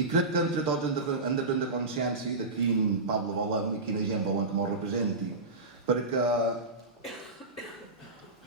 I crec que entre tots hem de prendre consciència de quin poble volem i quina gent volem que ens representi, perquè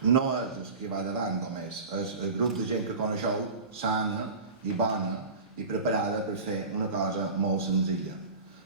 no és el que va davant només, és el grup de gent que coneixeu sana i bona i preparada per fer una cosa molt senzilla.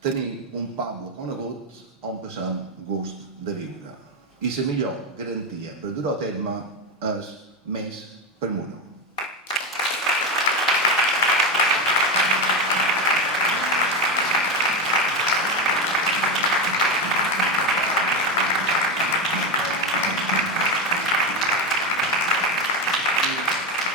Tenir un poble conegut on passem gust de viure. I la millor garantia per dur-ho a terme és més per Muro.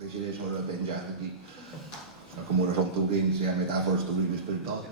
Deixaré sobre penjat aquí. Com ara són taurins, hi ha metàfores taurines per tot.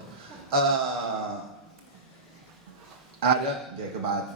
Ara, ja he acabat,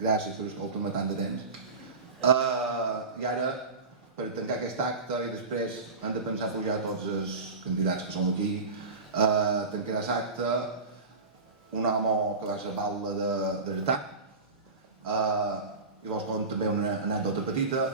gràcies per escoltar-me tant de temps, i ara per tancar aquest acte i després han de pensar pujar tots els candidats que som aquí. Tancarà l'acte un home que va ser balda d'Artà. Llavors com també una anècdota petita.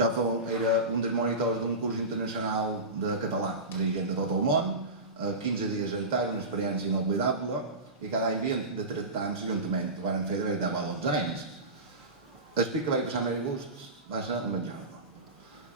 Jo era un dels monitors d'un curs internacional de català, dirigent de tot el món, 15 dies a Artà, una experiència inoblidable, i cada any havien de tractar amb l'Ajuntament, que van fer de veritat fa 12 anys. El pic que vaig passar més gust va ser menjar-me,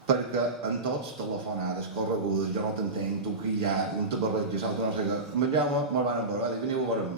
perquè en tots telefonades, corregudes, jo no t'entenc, tu qui hi ha, un te barreja, l'altre no sé què, menjar-me, me'l van veure, va dir, veniu a veure'm,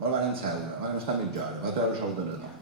me'l van enceure, van estar mitja hora, va treure l'ordenador,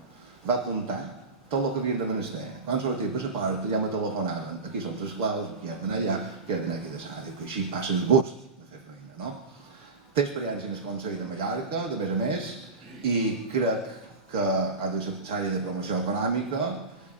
va apuntar tot el que havien de menester. Quan sortia per la porta ja me telefonaven, aquí som les claus, qui ha d'anar allà, qui ha d'anar aquí de sala, diu que així passa el gust de fer feina, no? Té experiència en el Consell de Mallorca, de més, i crec que ha de ser l'àrea de promoció econòmica,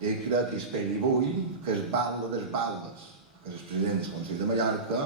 i crec i espero i vull que el balda dels baldes, que és el president del Consell de Mallorca,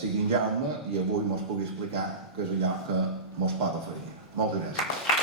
sigui en Jaume i avui mos pugui explicar què és allò que mos pot oferir. Moltes gràcies.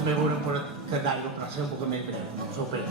També veurem per aquest d'aigua, però ser un poc més breu, s'ho faré.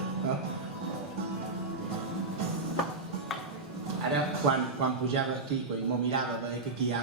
Ara, quan pujava aquí, quan m'ho mirava, veia que aquí hi ha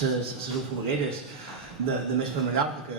les fogueres de Més per Mallorca, que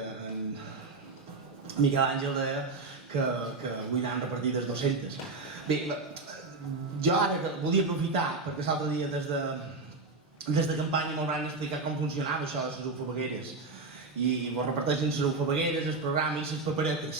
Miquel Àngel deia que avui n'han repartides 200. Bé, jo ara volia aprofitar, perquè l'altre dia des de campanya m'hauran explicat com funcionava això de les fogueres. I vos reparteixen les alfabegueres, el programa i les paperetes,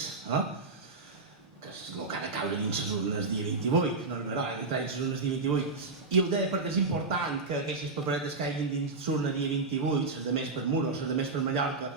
que és el que ha de caure dins les urnes dia 28, no és veritat, que traien les urnes dia 28. I ho deia perquè és important que aquestes paperetes caiguin dins l'urna dia 28, les de Més per Muro, les de Més per Mallorca,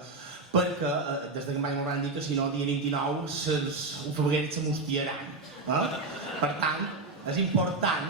perquè des de campanya m'hauran dit que si no, dia 29, les alfabegueres se m'hostiaran. Per tant, és important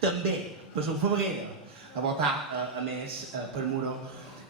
també per l'alfabeguera a votar a Més per Muro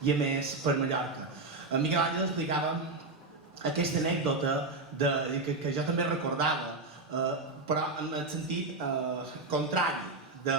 i a Més per Mallorca. En Miquel Àngel explicava aquesta anècdota que jo també recordava, però en el sentit contrari de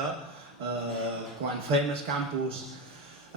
quan fèiem el campus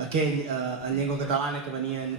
aquell en llengua catalana que venien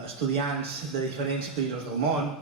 estudiants de diferents països del món.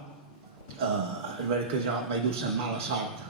És veritat que jo vaig dur la mala sort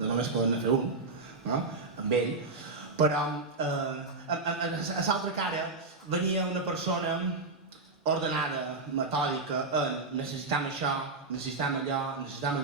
de només poder-ne fer un, amb ell, però a l'altra cara venia una persona ordenada, metòdica, en necessitam això, necessitam allò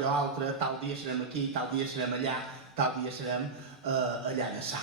altre, tal dia serem aquí, tal dia serem allà, tal dia serem allà d'allà.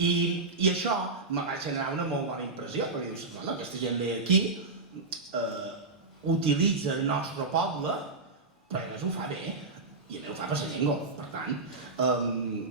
I això me va generar una molt bona impressió, perquè dius, bueno, aquesta gent ve aquí, utilitza el nostre poble, però a més ho fa bé, i a més ho fa per la llengua, per tant,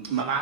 me va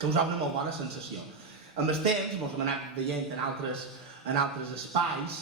causar una molt bona sensació. Amb el temps, ens hem anat veient en altres espais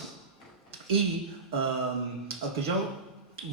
i el que jo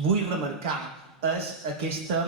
vull remarcar és aquesta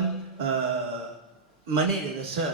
manera de ser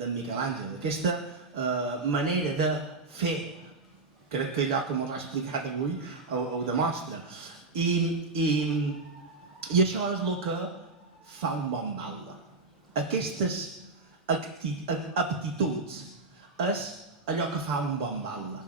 de Miquel Àngel, aquesta manera de fer. Crec que allò que m'ho ha explicat avui ho demostra. I això és el que fa un bon balda. Aquestes aptituds és allò que fa un bon balda.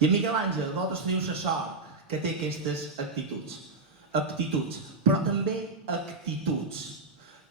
I en Miquel Àngel, vosaltres teniu la sort que té aquestes aptituds, però també actituds,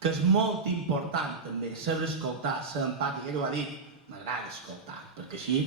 que és molt important també, saber escoltar, ser empàtic. Ell ho ha dit, m'agrada escoltar, perquè així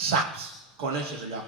saps, coneixes allò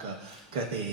que té,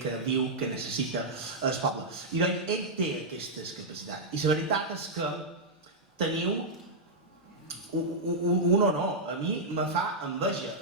que viu, que necessita el poble. I doncs ell té aquestes capacitats. I la veritat és que teniu un honor, a mi me fa enveja.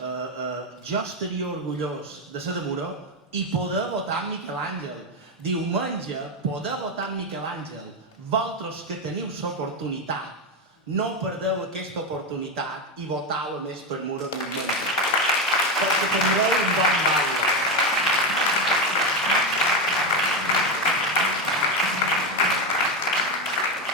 Jo estaria orgullós de ser de Muro i poder votar Miquel Àngel. Diumenge, poder votar Miquel Àngel. Vosaltres que teniu l'oportunitat, no perdeu aquesta oportunitat i votau a Més per Muro diumenge. Perquè tindreu un bon balda.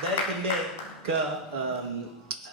Deia també que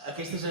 aquestes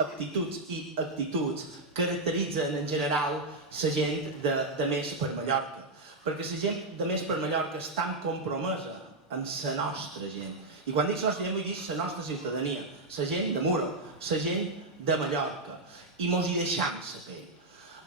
aptituds i actituds caracteritzen en general la gent de Més per Mallorca. Perquè la gent de Més per Mallorca és tan compromesa amb la nostra gent. I quan dic la nostra gent vull dir la nostra ciutadania, la gent de Muro, la gent de Mallorca. I mos hi deixam saber.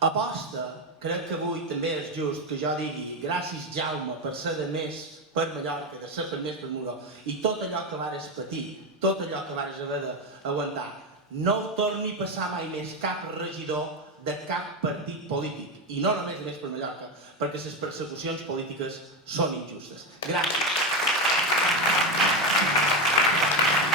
Aposta, crec que avui també és just que jo digui gràcies Jaume per ser de Més per Mallorca, de ser per Més per Muro, i tot allò que vares patir, tot allò que vares haver d'aguantar, no ho torni a passar mai més cap regidor de cap partit polític, i no només de Més per Mallorca, perquè les persecucions polítiques són injustes. Gràcies.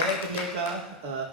Deia també que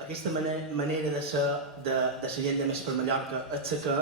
aquesta manera de ser de la gent de Més per Mallorca és la que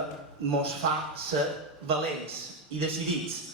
mos fa ser valents i decidits.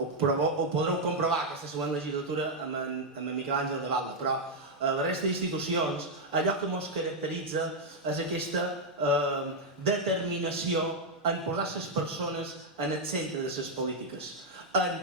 Ho podreu comprovar aquesta següent legislatura amb en Miquel Àngel de Valda, però a la resta d'institucions allò que mos caracteritza és aquesta determinació en posar les persones en el centre de les polítiques, en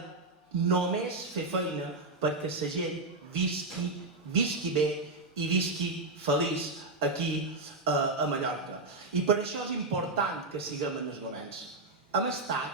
només fer feina perquè la gent visqui bé i visqui feliç aquí a Mallorca. I per això és important que siguem en els governs. Hem estat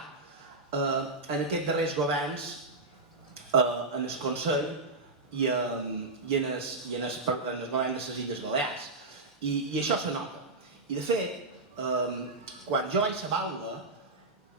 en aquests darrers governs en el Consell i en el govern de les Illes Balears. I això se nota. I de fet, quan jo vaig a Valda,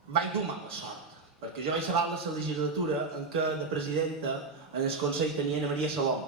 vaig dur mala sort, perquè jo vaig a Valda la legislatura en què de presidenta en el Consell tenia Ana Maria Salom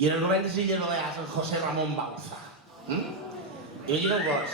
i en el govern de les Illes Balears en José Ramón Bauza. Imagineu-vos,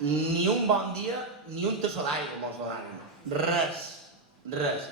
ni un bon dia ni un tassó d'aigua mos donaven. Res.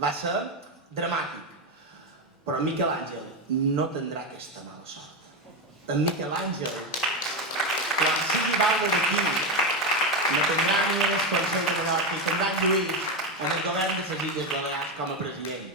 Va ser dramàtic. Però en Miquel Àngel no tindrà aquesta mala sort. En Miquel Àngel, quan sigui Valda d'aquí, no tindrà ni el Consell de Mallorca i tindrà en Lluís en el govern de les Illes Balears com a president.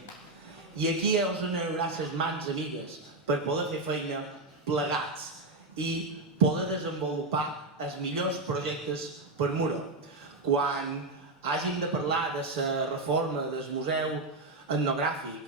I aquí us n'haurà les mans amigues per poder fer feina plegats i poder desenvolupar els millors projectes per Muro. Quan hàgim de parlar de la reforma del museu etnogràfic,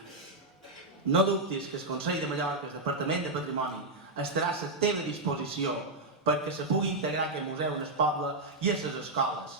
no dubtis que el Consell de Mallorca, el Departament de Patrimoni, estarà a la teva disposició perquè se pugui integrar aquest museu en el poble i a les escoles.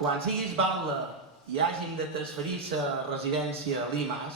Quan siguis Valda i hàgim de transferir la residència a Limas,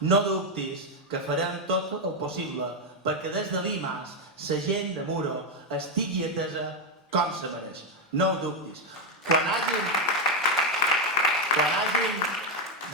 no dubtis que farem tot el possible perquè des de Limas la gent de Muro estigui atesa com se mereix. No ho dubtis. Quan hàgim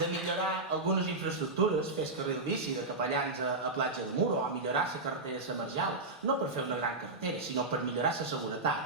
de millorar algunes infraestructures, fer el carril bici de Capellans a Platja de Muro, o millorar la carretera de la Marjal, no per fer una gran carretera, sinó per millorar la seguretat,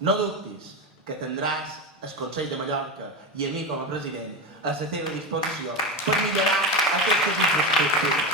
no dubtis que tindràs el Consell de Mallorca i a mi com a president a la teva disposició per millorar aquestes infraestructures.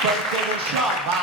Perquè d'això va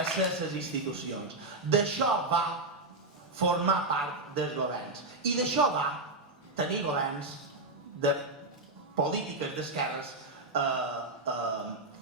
a ser les institucions, d'això va formar part dels governs i d'això va tenir governs de polítiques d'esquerres a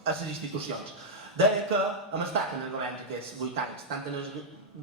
les institucions. Deia que hem estat en els governs aquests 8 anys, tant en els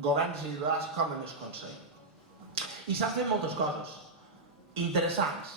governs individuals com en el Consell. I s'han fet moltes coses interessants,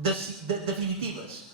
definitives.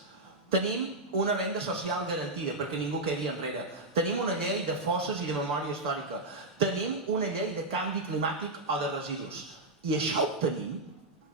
Tenim una renda social garantida perquè ningú quedi enrere. Tenim una llei de fosses i de memòria històrica. Tenim una llei de canvi climàtic o de residus. I això ho tenim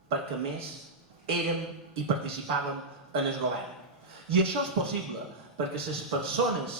perquè a més érem i participàvem en el govern. I això és possible perquè les persones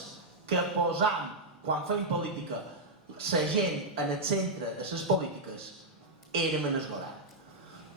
que posam quan fem política la gent en el centre de les polítiques érem en el govern.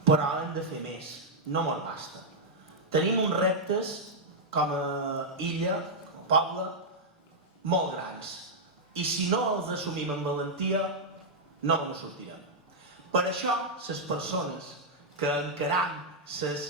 Però hem de fer més, no mos basta. Tenim uns reptes com a illa, com a poble, molt grans. I si no els assumim amb valentia, no ens sortirem. Per això, les persones que encaram els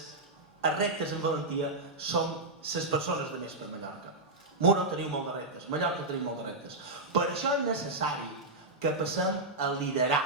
reptes amb valentia són les persones de Més per Mallorca. Muro teniu molt de reptes, Mallorca teniu molt de reptes. Per això és necessari que passem a liderar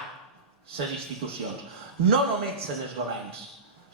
les institucions, no només en els governs,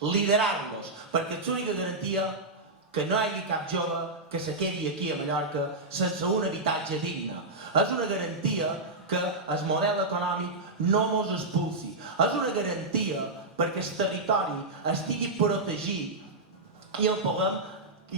liderar-los, perquè és l'única garantia que no hi hagi cap jove que se quedi aquí a Mallorca sense un habitatge digne. És una garantia que el model econòmic no mos expulsi. És una garantia perquè el territori estigui protegit i el puguem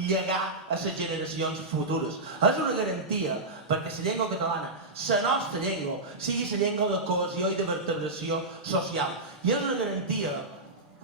llegar a les generacions futures. És una garantia perquè la llengua catalana, la nostra llengua, sigui la llengua de cohesió i de vertebració social. I és una garantia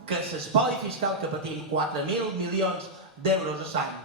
que l'espoli fiscal que patim, 4.000 milions d'euros a l'any,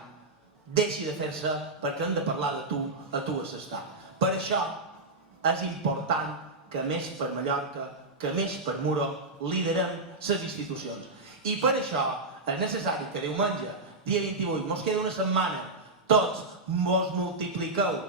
deixi de fer-se perquè hem de parlar de tu a l'estat. Per això és important que més per Mallorca, que més per Muro, liderem les institucions. I per això és necessari que diumenge, dia 28, mos queda una setmana, tots mos multipliqueu,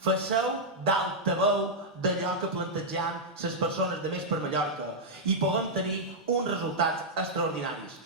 faceu d'altaveu d'allò que plantegem les persones de Més per Mallorca i puguem tenir uns resultats extraordinaris.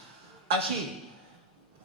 Així,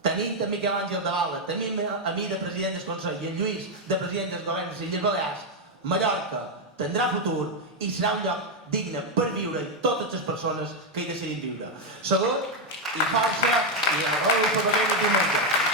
tenint en Miquel Àngel de Bala, tenint a mi de president del Consell i en Lluís de president del Govern de les Illes Balears, Mallorca tindrà futur i serà un lloc digne per viure totes les persones que hi decidim viure. Salut i força i a la del Parlament de diumenge.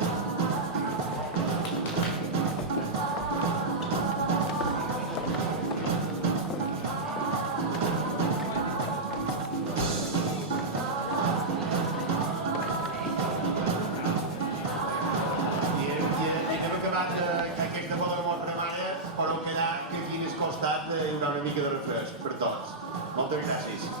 Una mica de refresc per tots. Moltes gràcies.